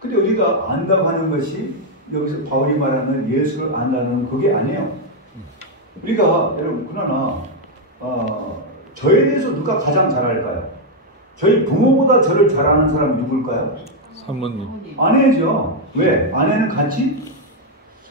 근데 우리가 안다고 하는 것이 여기서 바울이 말하는 예수를 안다는 그게 아니에요. 우리가 여러분 그러나 저에 대해서 누가 가장 잘 알까요? 저희 부모보다 저를 잘 아는 사람이 누굴까요? 사모님. 아내죠. 왜? 아내는 같이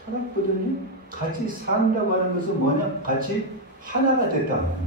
살았거든요. 같이 산다고 하는 것은 뭐냐? 같이 하나가 됐다는 거예요.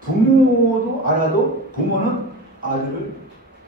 부모도 알아도 부모는 아들을,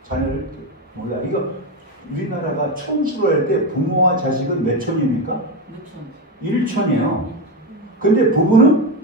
자녀를 몰라요. 이거 우리나라가 촌수로 할 때 부모와 자식은 몇 촌입니까? 1촌이에요. 근데 부부는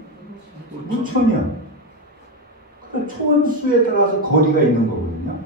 무촌이요. 그러니까 촌수에 따라서 거리가 있는 거거든요.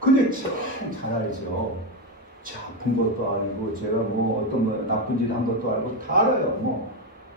근데 참 잘 알죠. 아픈 것도 알고 제가 어떤 거 나쁜 짓 한 것도 알고 다 알아요.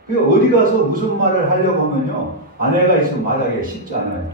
어디 가서 무슨 말을 하려고 하면요, 아내가 있으면 말하기가 쉽지 않아요.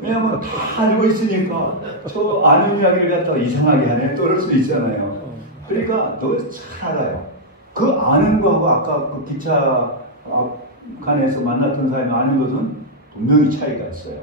왜냐하면 다 알고 있으니까 저 아는 이야기를 갖다가 이상하게 하네 또 그럴 수 있잖아요. 그러니까 너 잘 알아요. 그 아는 거하고 아까 그 기차 간에서 만났던 사람이 아는 것은 분명히 차이가 있어요.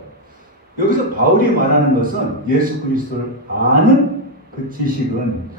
여기서 바울이 말하는 것은 예수 그리스도를 아는 그 지식은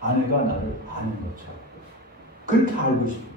아내가 나를 아는 것처럼 그렇게 알고 싶습니다.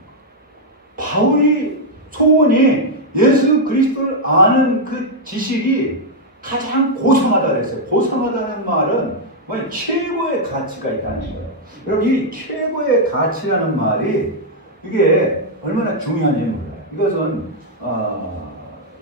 바울이 소원이 예수 그리스도를 아는 그 지식이 가장 고상하다 그랬어요. 고상하다는 말은 최고의 가치가 있다는 거예요. 여러분 이 최고의 가치라는 말이 이게 얼마나 중요한지 몰라요. 이것은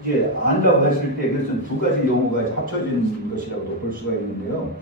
이제 안다고 했을 때 그것은 두 가지 용어가 합쳐진 것이라고도 볼 수가 있는데요.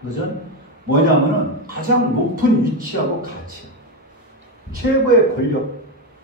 그것은 뭐냐면은 가장 높은 위치하고 가치, 최고의 권력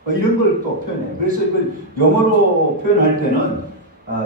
이런 걸 또 표현해요. 그래서 이걸 영어로 표현할 때는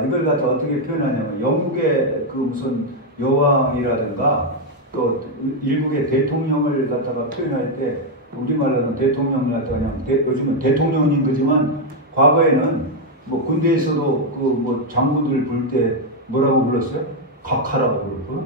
이걸 갖다 어떻게 표현하냐면 영국의 그 무슨 여왕이라든가 또 일국의 대통령을 갖다가 표현할 때 우리말로는 대통령을 갖다가 그냥 요즘은 대통령인 거지만 과거에는 군대에서도 그 장군들 부를 때 뭐라고 불렀어요? 각하라고 부르고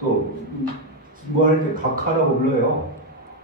또 뭐 할 때 각하라고 불러요.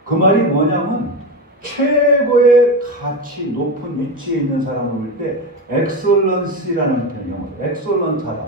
그 말이 뭐냐면 최고의 가치 높은 위치에 있는 사람을 부를 때 엑설런시라는 표현이에요. 엑설런트하다.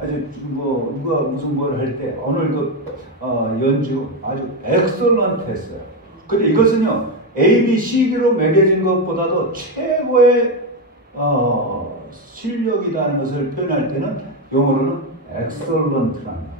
아주 누가 무슨 뭘 할 때 오늘 연주 아주 엑설런트했어요. 근데 이것은요 A, B, C로 매겨진 것보다도 최고의 실력이라는 것을 표현할 때는 영어로는 엑설런트라는 말입니다.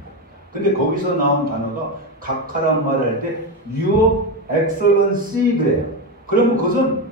근데 거기서 나온 단어가 각하란 말을 할 때 Your Excellency 그래요. 그러면 그것은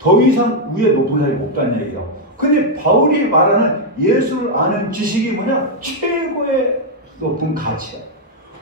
더 이상 위에 높은 사람이 없다는 얘기예요. 근데 바울이 말하는 예수를 아는 지식이 뭐냐? 최고의 높은 가치야.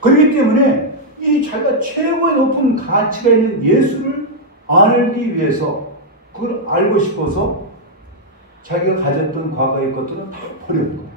그렇기 때문에 이 자기가 최고의 높은 가치가 있는 예수를 알기 위해서 그걸 알고 싶어서 자기가 가졌던 과거의 것들은 다 버리는 거예요.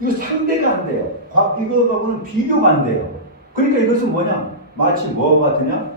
이거 상대가 안 돼요. 이거하고는 비교가 안 돼요. 그러니까 이것은 뭐냐? 마치 뭐와 같으냐?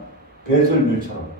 배설물처럼.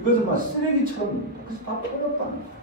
이것은 막 쓰레기처럼. 그래서 다 버렸다는 거예요.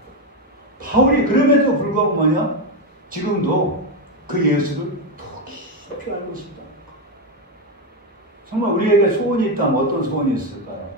바울이 그럼에도 불구하고 뭐냐? 지금도 그 예수를 더 깊이 알고 싶다. 정말 우리에게 소원이 있다면 어떤 소원이 있을까요?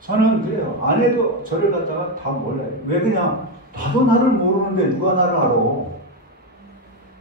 저는 그래요. 아내도 저를 갖다가 다 몰라요. 왜 그냥 나도 나를 모르는데 누가 나를 알아?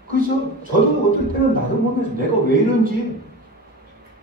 그죠? 저도 어떨 때는 나도 모르겠어. 내가 왜 이런지.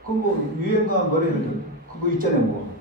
그 뭐 유행가 노래들 그거 있잖아요. 뭐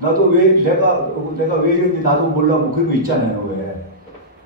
나도 왜 내가 왜 이런지 나도 몰라 뭐 그거 있잖아요. 왜?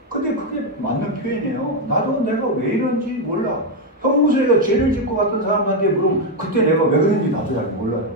근데 그게 맞는 표현이에요. 나도 내가 왜 이런지 몰라. 형무소에가 죄를 짓고 갔던 사람한테 물으면 그때 내가 왜 그랬는지 나도 잘 몰라요.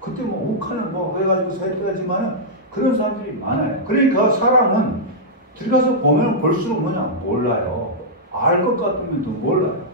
그때 뭐 욱하는 뭐 그래가지고 살펴야지만은 그런 사람들이 많아요. 그러니까 사람은 들어가서 보면 볼수록 뭐냐 몰라요. 알 것 같으면도 몰라요.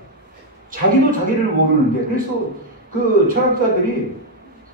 자기도 자기를 모르는데 그래서 그 철학자들이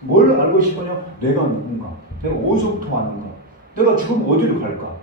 뭘 알고 싶으냐? 내가 누군가? 내가 어디서부터 왔는가? 내가 지금 어디로 갈까?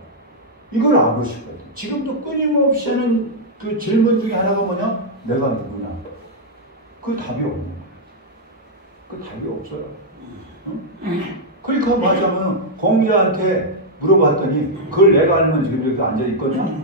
이걸 알고 싶거든. 지금도 끊임없이 하는 그 질문 중에 하나가 뭐냐? 내가 누구냐? 그 답이 없는 거야. 그 답이 없어요. 응? 그러니까 말하자면 공자한테 물어봤더니 그걸 내가 알면 지금 여기 앉아 있거든요.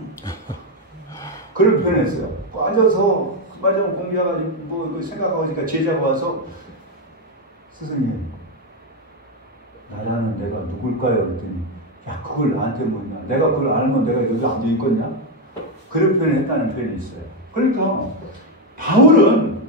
그걸 표현했어요. 앉아서 말하자면 공자가 뭐 생각하고 있으니까 제자가 와서 스승님 나라는 내가 누굴까요? 그랬더니 야 그걸 나한테 묻냐? 내가 그걸 알면 내가 여기 앉아 있겠냐? 그런 표현을 했다는 표현이 있어요. 그러니까 바울은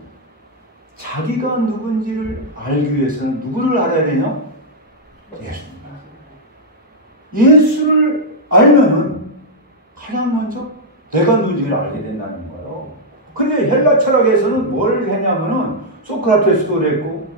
자기가 누군지를 알기 위해서는 누구를 알아야 되냐? 예수입니다. 예수를 알면은 가장 먼저 내가 누군지를 알게 된다는 거예요. 근데 헬라 철학에서는 뭘 했냐면은 소크라테스도 그랬고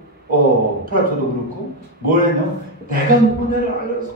플라토도 그렇고 뭘 했냐면 내가 누군지를 알려서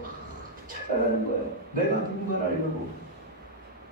찾아가는 거예요. 내가 누군가를 알려고.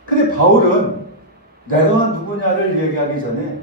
근데 바울은 내가 누구냐를 얘기하기 전에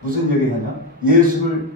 무슨 얘기하냐? 예수를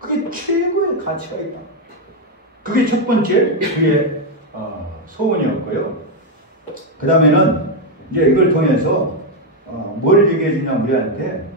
그게 최고의 가치가 있다. 그게 첫 번째 그의 소원이었고요. 그 다음에는 이제 이걸 통해서 뭘 얘기해 주냐 우리한테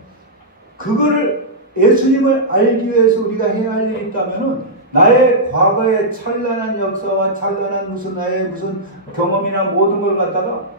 그거를 예수님을 알기 위해서 우리가 해야 할 일이 있다면은 나의 과거의 찬란한 역사와 찬란한 무슨 나의 무슨 경험이나 모든 걸 갖다가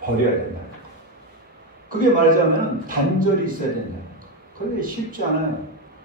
버려야 된다. 그게 말하자면 단절이 있어야 된다. 그게 쉽지 않아요.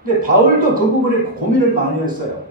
근데 바울도 그 부분에 고민을 많이 했어요.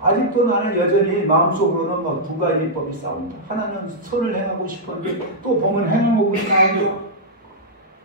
아직도 나는 여전히 마음속으로는 막 두 가지 법이 싸운다. 하나는 선을 행하고 싶었는데 또 보면 행하고 보니까 안 돼.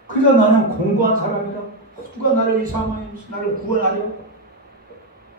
그래서 나는 공부한 사람이다. 누가 나를 이 상황에 나를 구원하려?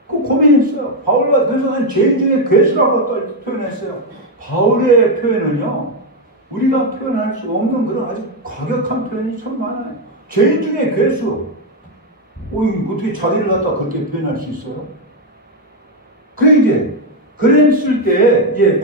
그 고민했어요. 바울과 그래서 난 죄인 중에 괴수라고 표현했어요. 바울의 표현은요. 우리가 표현할 수 없는 그런 아주 과격한 표현이 참 많아요. 죄인 중에 괴수. 어떻게 자기를 갖다 그렇게 표현할 수 있어요? 그래 이제 그랬을 때 이제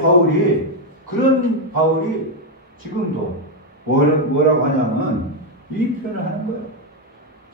그런 바울이 지금도 뭐라고 하냐면 이 표현을 하는 거예요.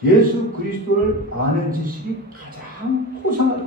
예수 그리스도를 아는 지식이 가장 호상하다.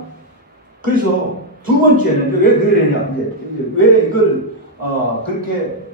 그래서 두 번째는 왜 그러냐? 왜 이걸 그렇게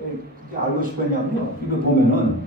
알고 싶었냐면요. 이거 보면은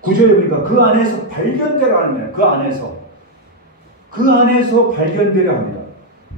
구절에 보니까 그 안에서 발견되라 합니다. 그 안에서 발견되라 합니다.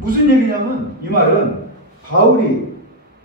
무슨 얘기냐면 이 말은 바울이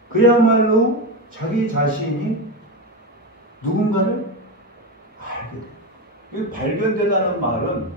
그야말로 자기 자신이 누군가를 알게 돼요. 이 발견되다는 말은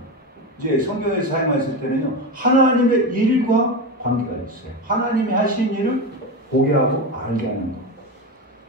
이제 성경에 사용했을 때는요 하나님의 일과 관계가 있어요. 하나님이 하신 일을 보게 하고 알게 하는 거.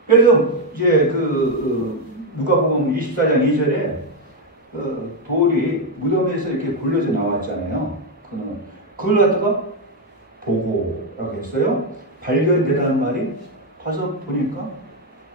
그래서 이제 누가복음 24장 2절에 돌이 무덤에서 이렇게 굴려져 나왔잖아요. 그걸 갖다가 보고라고 했어요. 발견되다는 말이 가서 보니까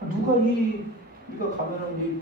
우리가 가면은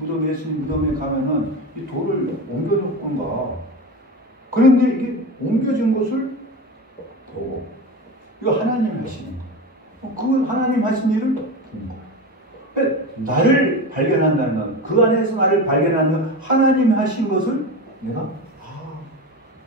무덤 예수님 무덤에 가면은 이 돌을 옮겨줄 건가? 그런데 이게 옮겨준 것을 보고 이거 하나님이 하시는 거야. 그 하나님 하신 일을 본 거야. 나를 발견한다는 건 그 안에서 나를 발견하는 하나님이 하신 것을 내가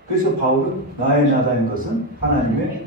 그래서 바울은 나의 나다인 것은 하나님의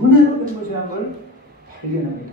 은혜로 된 것이라는 걸 발견하게 된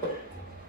거예요.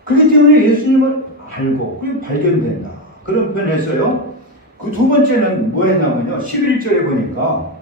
그렇기 때문에 예수님을 알고 그게 발견된다. 그런 표현했어요. 그 두 번째는 뭐였냐면요. 11절에 보니까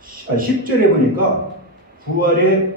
10절에 보니까 부활의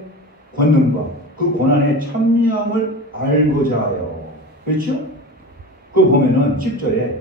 권능과 그 고난의 참여함을 알고자 하여. 그렇죠? 그거 보면은 10절에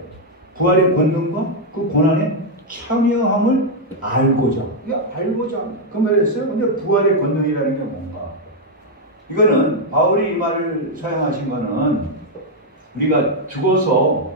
부활의 권능과 그 고난의 참여함을 알고자. 이거 알고자. 그 말했어요. 근데 부활의 권능이라는 게 뭔가? 이거는 바울이 이 말을 사용하신 거는 우리가 죽어서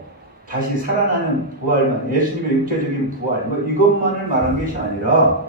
다시 살아나는 부활만, 예수님의 육체적인 부활, 뭐 이것만을 말한 것이 아니라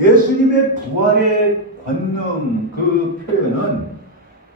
예수님의 부활의 권능 그 표현은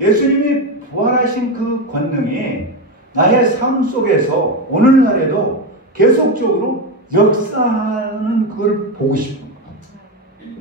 예수님이 부활하신 그 권능이 나의 삶 속에서 오늘날에도 계속적으로 역사하는 그걸 보고 싶은 거예요.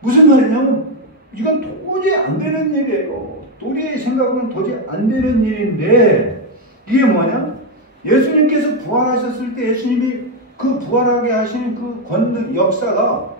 무슨 말이냐면 이건 도저히 안 되는 일이에요. 우리의 생각으로는 도저히 안 되는 일인데 이게 뭐냐? 예수님께서 부활하셨을 때 예수님이 그 부활하게 하시는 그 권능 역사가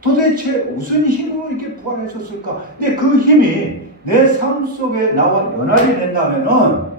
도대체 무슨 힘으로 이렇게 부활하셨을까? 근데 그 힘이 내 삶 속에 나와 연합이 된다면은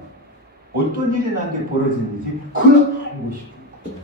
어떤 일이 나한테 벌어지는지 그걸 알고 싶은 거예요.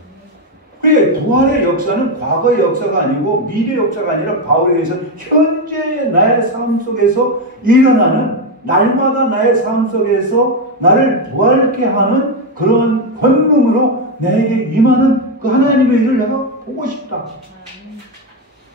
그래, 부활의 역사는 과거의 역사가 아니고 미래의 역사가 아니라 바울에 의해서 현재 나의 삶 속에서 일어나는 날마다 나의 삶 속에서 나를 부활케 하는 그런 권능으로 내게 임하는 그 하나님의 일을 내가 보고 싶다.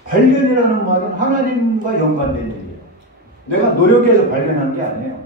발견이라는 말은 하나님과 연관된 일이에요. 내가 노력해서 발견한 게 아니에요.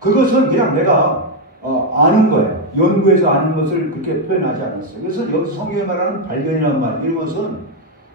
그것은 그냥 내가 아는 거예요. 연구해서 아는 것을 그렇게 표현하지 않았어요. 그래서 여기 성경에 말하는 발견이라는 말, 이것은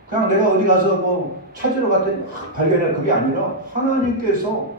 그냥 내가 어디 가서 뭐 찾으러 갔더니 발견해 그게 아니라 하나님께서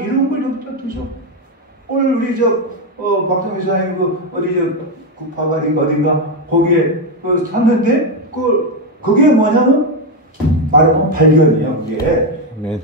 이런 걸 여기다 두셔. 오늘 우리 박성희 사장님 어디 구파발인가 어딘가 거기에 샀는데 그게 뭐냐면 말하면 발견이에요. 그게. 네.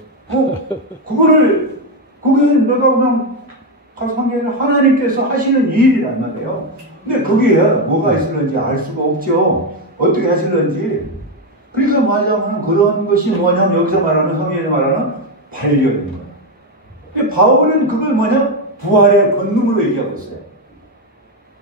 그게 내가 그냥 가서 한 게 아니라 하나님께서 하시는 일이란 말이에요. 근데 거기에 뭐가 있을는지 알 수가 없죠. 어떻게 하실는지. 그러니까 말하자면 그런 것이 뭐냐면 여기서 말하는 성경에 말하는 발견인 거예요. 근데 바울은 그걸 뭐냐? 부활의 권능으로 얘기하고 있어요.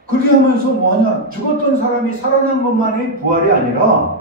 그렇게 하면서 뭐냐? 죽었던 사람이 살아난 것만이 부활이 아니라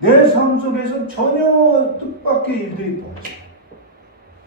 내 삶 속에서 전혀 뜻밖의 일들이 벌어져요.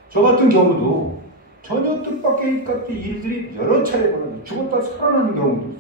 저 같은 경우도 전혀 뜻밖의 일들이 여러 차례 벌어져요. 죽었다 살아나는 경우도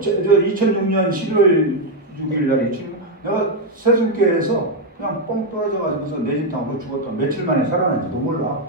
있어요. 2006년 11월 6일 날이 내가 세순교회에서 그냥 뻥 떨어져가지고서 내 집 당하고 죽었다. 며칠 만에 살아난지도 몰라.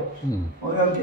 그냥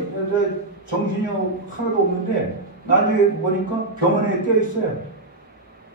정신이 하나도 없는데 나중에 보니까 병원에 껴있어요.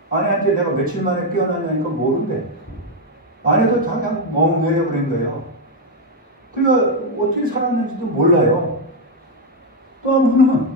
아내한테 내가 며칠 만에 깨어나냐니까 모른대. 아내도 다 그냥 멍해요 그런 거예요. 그러니까 어떻게 살았는지도 몰라요. 또 한 분은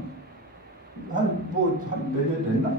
한 몇 년 됐나?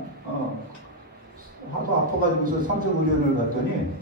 하도 아파가지고서 삼성의료원을 갔더니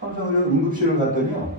삼성의료 응급실을 갔더니요.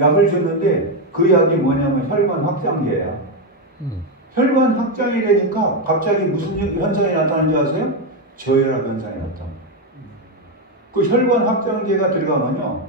약을 줬는데 그 약이 뭐냐면 혈관 확장제야. 혈관 확장이 되니까 갑자기 무슨 현상이 나타나는지 아세요? 저혈압 현상이 나타납니다. 그 혈관 확장제가 들어가면요.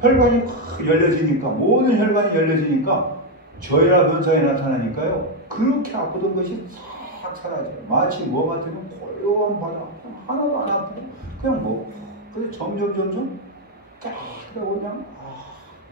혈관이 확 열려지니까 모든 혈관이 열려지니까 저혈압 현상이 나타나니까요. 그렇게 아프던 것이 싹 사라져요. 마치 뭐 같으면 고요한 바다 하나도 안 아프고 그냥 그래서 점점 깨끗하고 그냥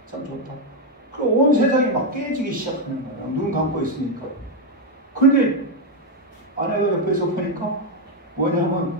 참 좋다. 그럼 온 세상이 막 깨지기 시작하는 거예요. 눈 감고 있으니까. 그런데 아내가 옆에서 보니까 뭐냐면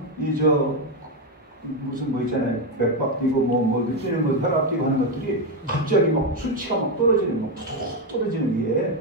무슨 있잖아요. 맥박 뛰고 뛰는 혈압 뛰고 하는 것들이 갑자기 막 수치가 막 떨어지는 푹 떨어지는 게.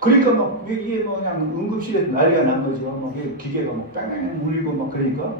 그러니까 막 이게 그냥 응급실에 난리가 난 거죠. 막 기계가 막 뺑뺑 울리고 막 그러니까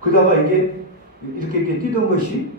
그러다가 이게 이렇게 뛰던 것이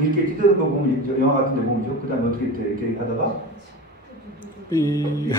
이렇게 뛰던 거 보면 영화 같은 데 보면죠. 그 다음에 어떻게 돼? 이렇게 하다가 이렇게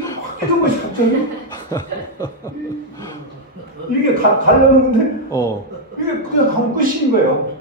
확 뛰던 것이 갑자기 이게 가려는 건데 이게 그냥 가면 끝인 거예요.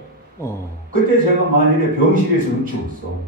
그때 제가 만일에 병실에서 죽었어.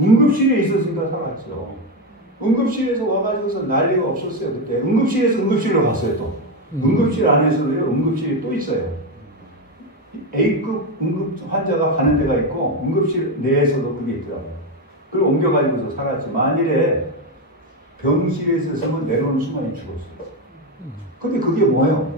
응급실에 있었으니까 살았죠. 응급실에서 와가지고서 난리가 없었어요. 그때 응급실에서 응급실로 갔어요. 또 응급실 안에서도요, 응급실이 또 있어요. A급 응급 환자가 가는 데가 있고 응급실 내에서도 그게 있더라고요. 그걸 옮겨가지고서 살았지. 만일에 병실에서 있으면 내려오는 순간에 죽었어요. 근데 그게 뭐예요?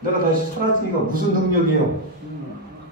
내가 다시 살았으니까 무슨 능력이에요?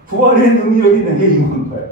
부활의 능력이 내게 임한 거예요.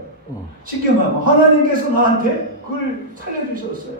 쉽게 말하면 하나님께서 나한테 그걸 살려주셨어요.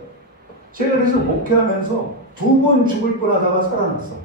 제가 그래서 목회하면서 2번 죽을 뻔하다가 살아났어.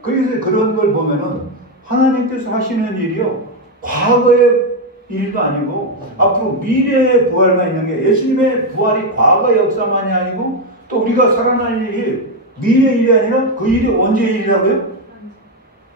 그래서 그런 걸 보면은 하나님께서 하시는 일이요, 과거의 일도 아니고 앞으로 미래의 부활만 있는 게, 예수님의 부활이 과거 역사만이 아니고 또 우리가 살아날 일이 미래 일이 아니라 그 일이 언제 일이라고요?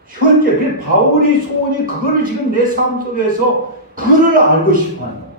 현재. 그래서 바울이 소원이 그거를 지금 내 삶 속에서 그거를 알고 싶어 하는 거예요.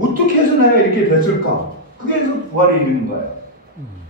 어떻게 해서 내가 이렇게 됐을까? 그게 해서 부활에 이르는 거예요.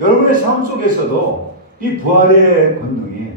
여러분의 삶 속에서도 이 부활의 권능이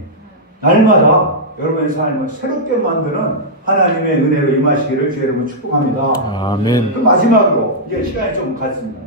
날마다 여러분의 삶을 새롭게 만드는 하나님의 은혜로 임하시기를 주의 이름으로 축복합니다. 아멘. 그 마지막으로 이제 시간이 좀 갔습니다.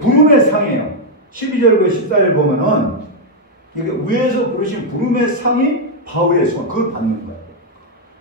부름의 상이에요. 12절과 14절 보면은 이게 위에서 부르신 부름의 상이 바울의 소원, 그걸 받는 거예요.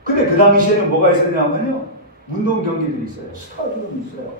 근데 그 당시에는 뭐가 있었냐면요, 운동 경기들이 있어요. 스타디움이 있어요.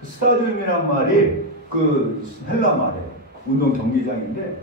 그 스타디움이란 말이 그 헬라 말이에요. 운동 경기장인데,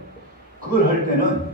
그걸 할 때는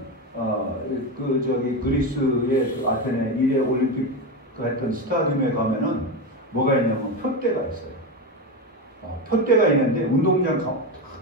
그리스의 그 아테네 1회 올림픽 했던 스타디움에 가면은 뭐가 있냐면 표대가 있어요. 표대가 있는데 운동장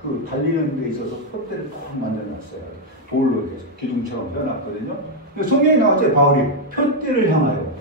그 달리는 데 있어서 표대를 딱 만들어놨어요. 돌로 이렇게 기둥처럼 해놨거든요. 성경에 나왔죠. 바울이 표대를 향하여,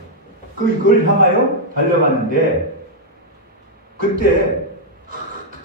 그걸 향하여 달려가는데, 그때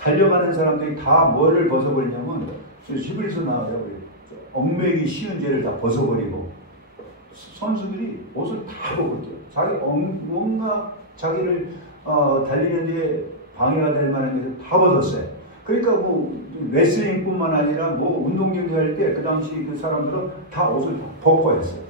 달려가는 사람들이 다 뭐를 벗어버리냐면, 히브리서 나와요. 얽매이기 쉬운 죄를 다 벗어버리고, 선수들이 옷을 다 벗었죠. 뭔가 자기를 달리는 데 방해가 될 만한 것을 다 벗었어요. 그러니까 뭐 레슬링뿐만 아니라 뭐 운동 경기 할 때 그 당시 그 사람들은 다 옷을 벗고 했어요.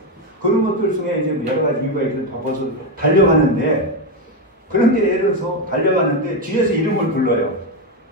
그런 것들 중에 이제 여러 가지 이유가 있어서 다 벗어 달려가는데, 그런데 예를 들어서 달려가는데 뒤에서 이름을 불러요.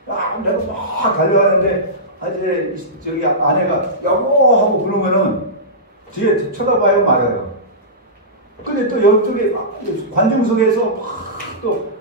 내가 막 달려가는데 이제 저기 아내가 여보 하고 부르면은 뒤에 쳐다봐요, 말아요. 근데 또 옆쪽에 관중석에서 막 또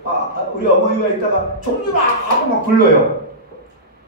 우리 어머니가 있다가 종류라 하고 막 불러요.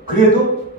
그래도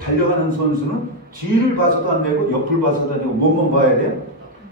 달려가는 선수는 뒤를 봐서도 안 되고 옆을 봐서도 안 되고 뭐만 봐야 돼요?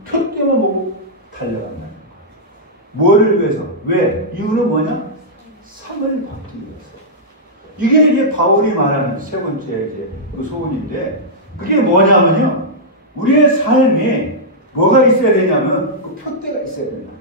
표대만 보고 달려간다는 거예요. 뭐를 위해서? 왜? 이유는 뭐냐? 상을 받기 위해서. 이게 이제 바울이 말하는 세 번째 이제 그 소원인데, 그게 뭐냐면요, 우리의 삶에 뭐가 있어야 되냐면 그 표대가 있어야 된다는 거예요.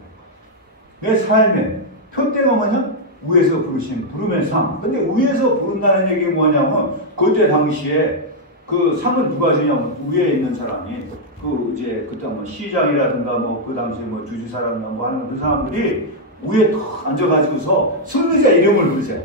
내 삶에 표대가 뭐냐? 위에서 부르신 부름의 상. 근데 위에서 부른다는 얘기 뭐냐면, 그때 당시에 그 상을 누가 주냐면 위에 있는 사람이 그때 뭐 시장이라든가 뭐 그 당시에 뭐 주지사라든가 뭐 하는 그 사람들이 위에 탁 앉아가지고서 승리자 이름을 부르세요.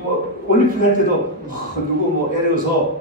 뭐 올림픽 할 때도 누구 뭐 예를 들어서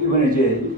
이번에 이제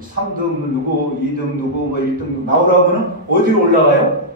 3등 누구, 2등 누구, 뭐 1등 누구 나오라면은 어디로 올라가요?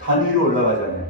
단 위로 올라가잖아요.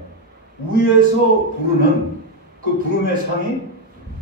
위에서 부르는 그 부름의 상이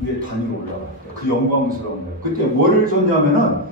위에 단 위로 올라가요. 그 영광스러운 거예요. 그때 뭐를 줬냐면은,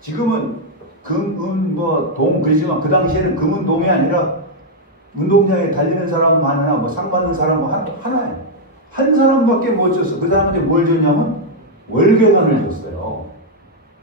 지금은 금, 은, 뭐 동 그러지만 그 당시에는 금은 동이 아니라 운동장에 달리는 사람 하나, 뭐 상 받는 사람 하나예요. 한 사람밖에 못 줬어. 그 사람한테 뭘 줬냐면 월계관을 줬어요.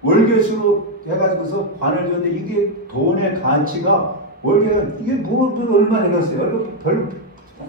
월계수로 해가지고서 관을 줬는데, 이게 돈의 가치가 월계관, 이게 뭐 얼마 되겠어요? 별로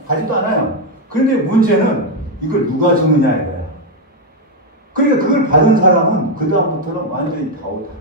가지도 않아요. 그런데 문제는 이걸 누가 주느냐 이거야. 그러니까 그걸 받은 사람은 그 다음부터는 완전히 다 오다.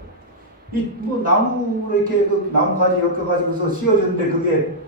이 뭐 나무 이렇게 그 나무가지 엮여가지고서 씌워주는데 그게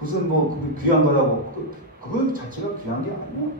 무슨 뭐 귀한 거라고, 그거 자체가 귀한 게 아니에요.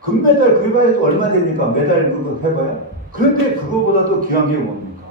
금메달 그거 해도 얼마 됩니까? 메달 그거 해봐야. 그런데 그거보다도 귀한 게 뭡니까?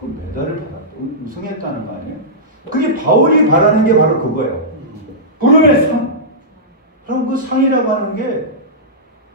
그 메달을 받았다, 우승했다는 거 아니에요? 그게 바울이 바라는 게 바로 그거예요. 부름의 상. 그럼 그 상이라고 하는 게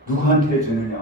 누구한테 주느냐?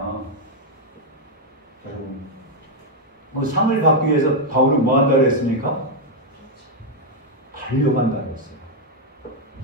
여러분, 뭐 상을 받기 위해서 바울은 뭐 한다고 했습니까? 달려간다고 했어요.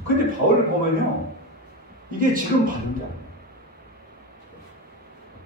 근데 바울을 보면요, 이게 지금 받은 게 아니에요.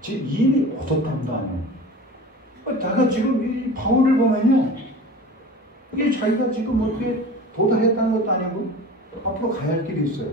지금 이미 얻었단도 아니에요. 내가 지금 이 바울을 보면요, 이게 자기가 지금 어떻게 도달했다는 것도 아니고 앞으로 가야 할 길이 있어요.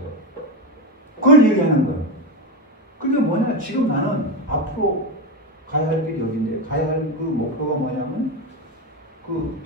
그걸 얘기하는 거예요. 그게 뭐냐, 지금 나는 앞으로 가야 할 길이 여기인데, 가야 할 그 목표가 뭐냐면 그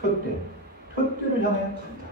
표대를 향해 간다.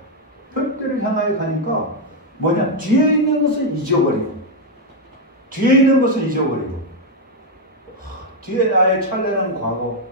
표대를 향하여 가니까 뭐냐, 뒤에 있는 것을 잊어버리고, 뒤에 나의 찰나는 과거,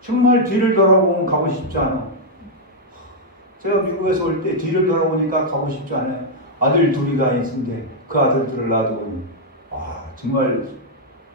정말 뒤를 돌아보면 가고 싶지 않아. 제가 미국에서 올 때 뒤를 돌아보니까 가고 싶지 않아요. 아들 둘이가 있는데 그 아들들을 놔두고, 정말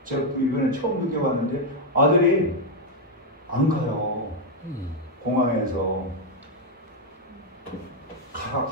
제가 이번에 처음 느껴봤는데 아들이 안 가요. 공항에서 가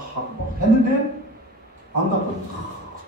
했는데 안 가고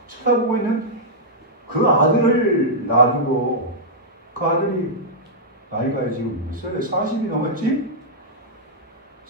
쳐다보고 있는 그 아들을 놔두고, 그 아들이 나이가 지금 몇 살이에요? 40이 넘었지?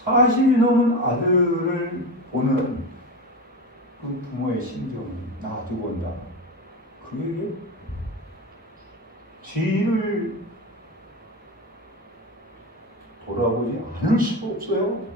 40이 넘은 아들을 보는 그 부모의 심정이 놔두고 온다. 그게 뒤를 돌아보지 않을 수가 없어요.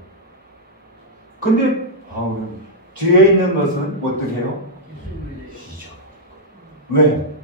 근데 바울은 뒤에 있는 것은 어떻게 해요? 잊어. 왜?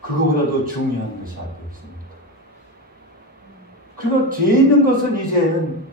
그거보다 더 중요한 것이 앞에 있습니다. 그리고 뒤에 있는 것은 이제는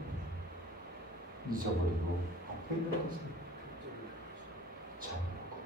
잊어버리고 앞에 있는 것을 잡으려고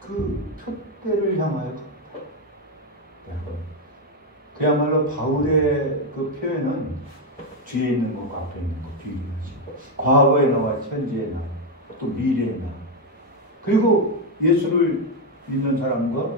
그 표대를 향하여 간다. 그야말로 바울의 그 표현은 뒤에 있는 것과 앞에 있는 것 비교하지. 과거의 나와 현재의 나, 또 미래의 나. 그리고 예수를 믿는 사람과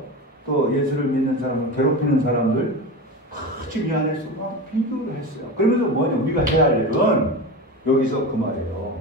또 예수를 믿는 사람을 괴롭히는 사람들 다 지금 이 안에서 막 비교를 했어요. 그러면서 뭐냐, 우리가 해야 할 일은 여기서 그 말이에요.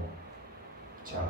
자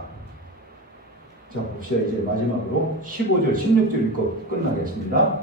봅시다. 이제 마지막으로 15절, 16절 읽고 끝나겠습니다.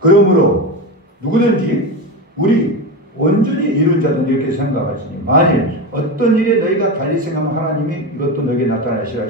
그러므로 누구든지 우리 온전히 이룬 자는 이렇게 생각하시니, 만일 어떤 일에 너희가 달리 생각하면 하나님이 이것도 너희에게 나타나시라.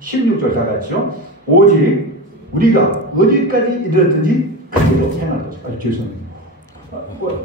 16절 다 같이요. 오직 우리가 어디까지 이르렀든지 그대로 행할 것이다. 죄송합니다.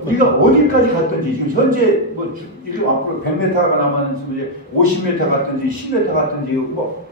우리가 어디까지 갔든지, 지금 현재 뭐 지금 앞으로 100m가 남았으면 이제 50m 갔든지 10m 갔든지 뭐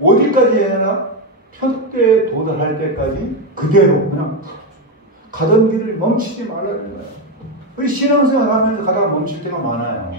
어디까지 해나 표대에 도달할 때까지 그대로 그냥 가던 길을 멈추지 말라는 거예요. 신앙생활 하면서 가다가 멈출 때가 많아요.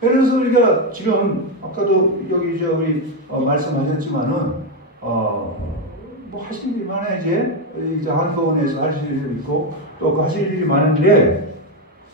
그래서 우리가 지금 아까도 여기 우리 말씀하셨지만은 뭐 하실 일이 많아요. 이제 한꺼번에서 하실 일이 있고 또 하실 일이 많은데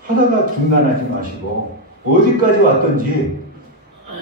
하다가 중단하지 마시고 어디까지 왔든지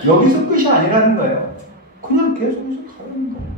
여기서 끝이 아니라는 거예요. 그냥 계속해서 가는 거예요.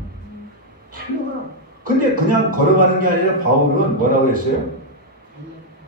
달려가라. 근데 그냥 걸어가는 게 아니라 바울은 뭐라고 했어요?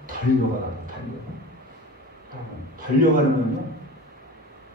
달려가라. 달려가는 건요,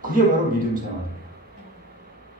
그게 바로 믿음 생활이에요.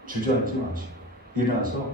주저앉지 마시고 일어나서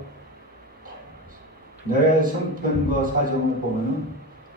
내 성편과 사정을 보면은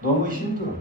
너무 힘들어.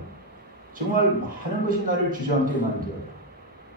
정말 많은 것이 나를 주저앉게 만들어요.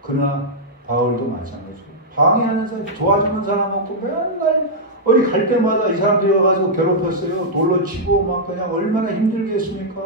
그러나 바울도 마찬가지고 방해하는 사람, 도와주는 사람 없고 맨날 어디 갈 때마다 이 사람들이 와가지고 괴롭혔어요. 돌로 치고 막 그냥 얼마나 힘들게 했습니까?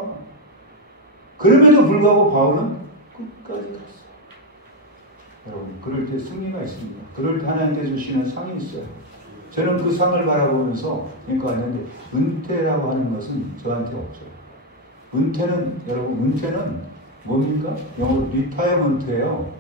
그럼에도 불구하고 바울은 끝까지 갔어요. 여러분, 그럴 때 승리가 있습니다. 그럴 때 하나님께 주시는 상이 있어요. 저는 그 상을 바라보면서 그러니까 왔는데, 은퇴라고 하는 것은 저한테 없어요. 여러분, 은퇴는 뭡니까? 영어로 리타이어먼트예요.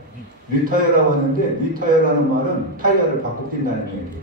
리타이어라고 하는데, 리타이어라는 말은 타이어를 바꿔 낀다는 얘기예요.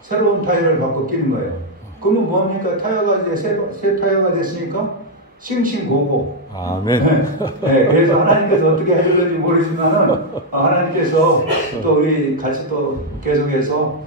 새로운 타이어를 바꿔 끼는 거예요. 그러면 뭡니까? 타이어가 이제 새 타이어가 됐으니까 싱싱고고. 아멘. 네, 그래서 하나님께서 어떻게 해줄는지 모르지만은 하나님께서 또 우리 같이 또 계속해서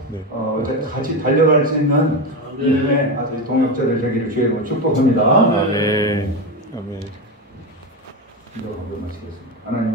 같이 달려갈 수 있는 믿음의 아주 동역자들 되기를 주의 축복합니다. 아멘. 아멘. 이거 마치겠습니다. 하나님.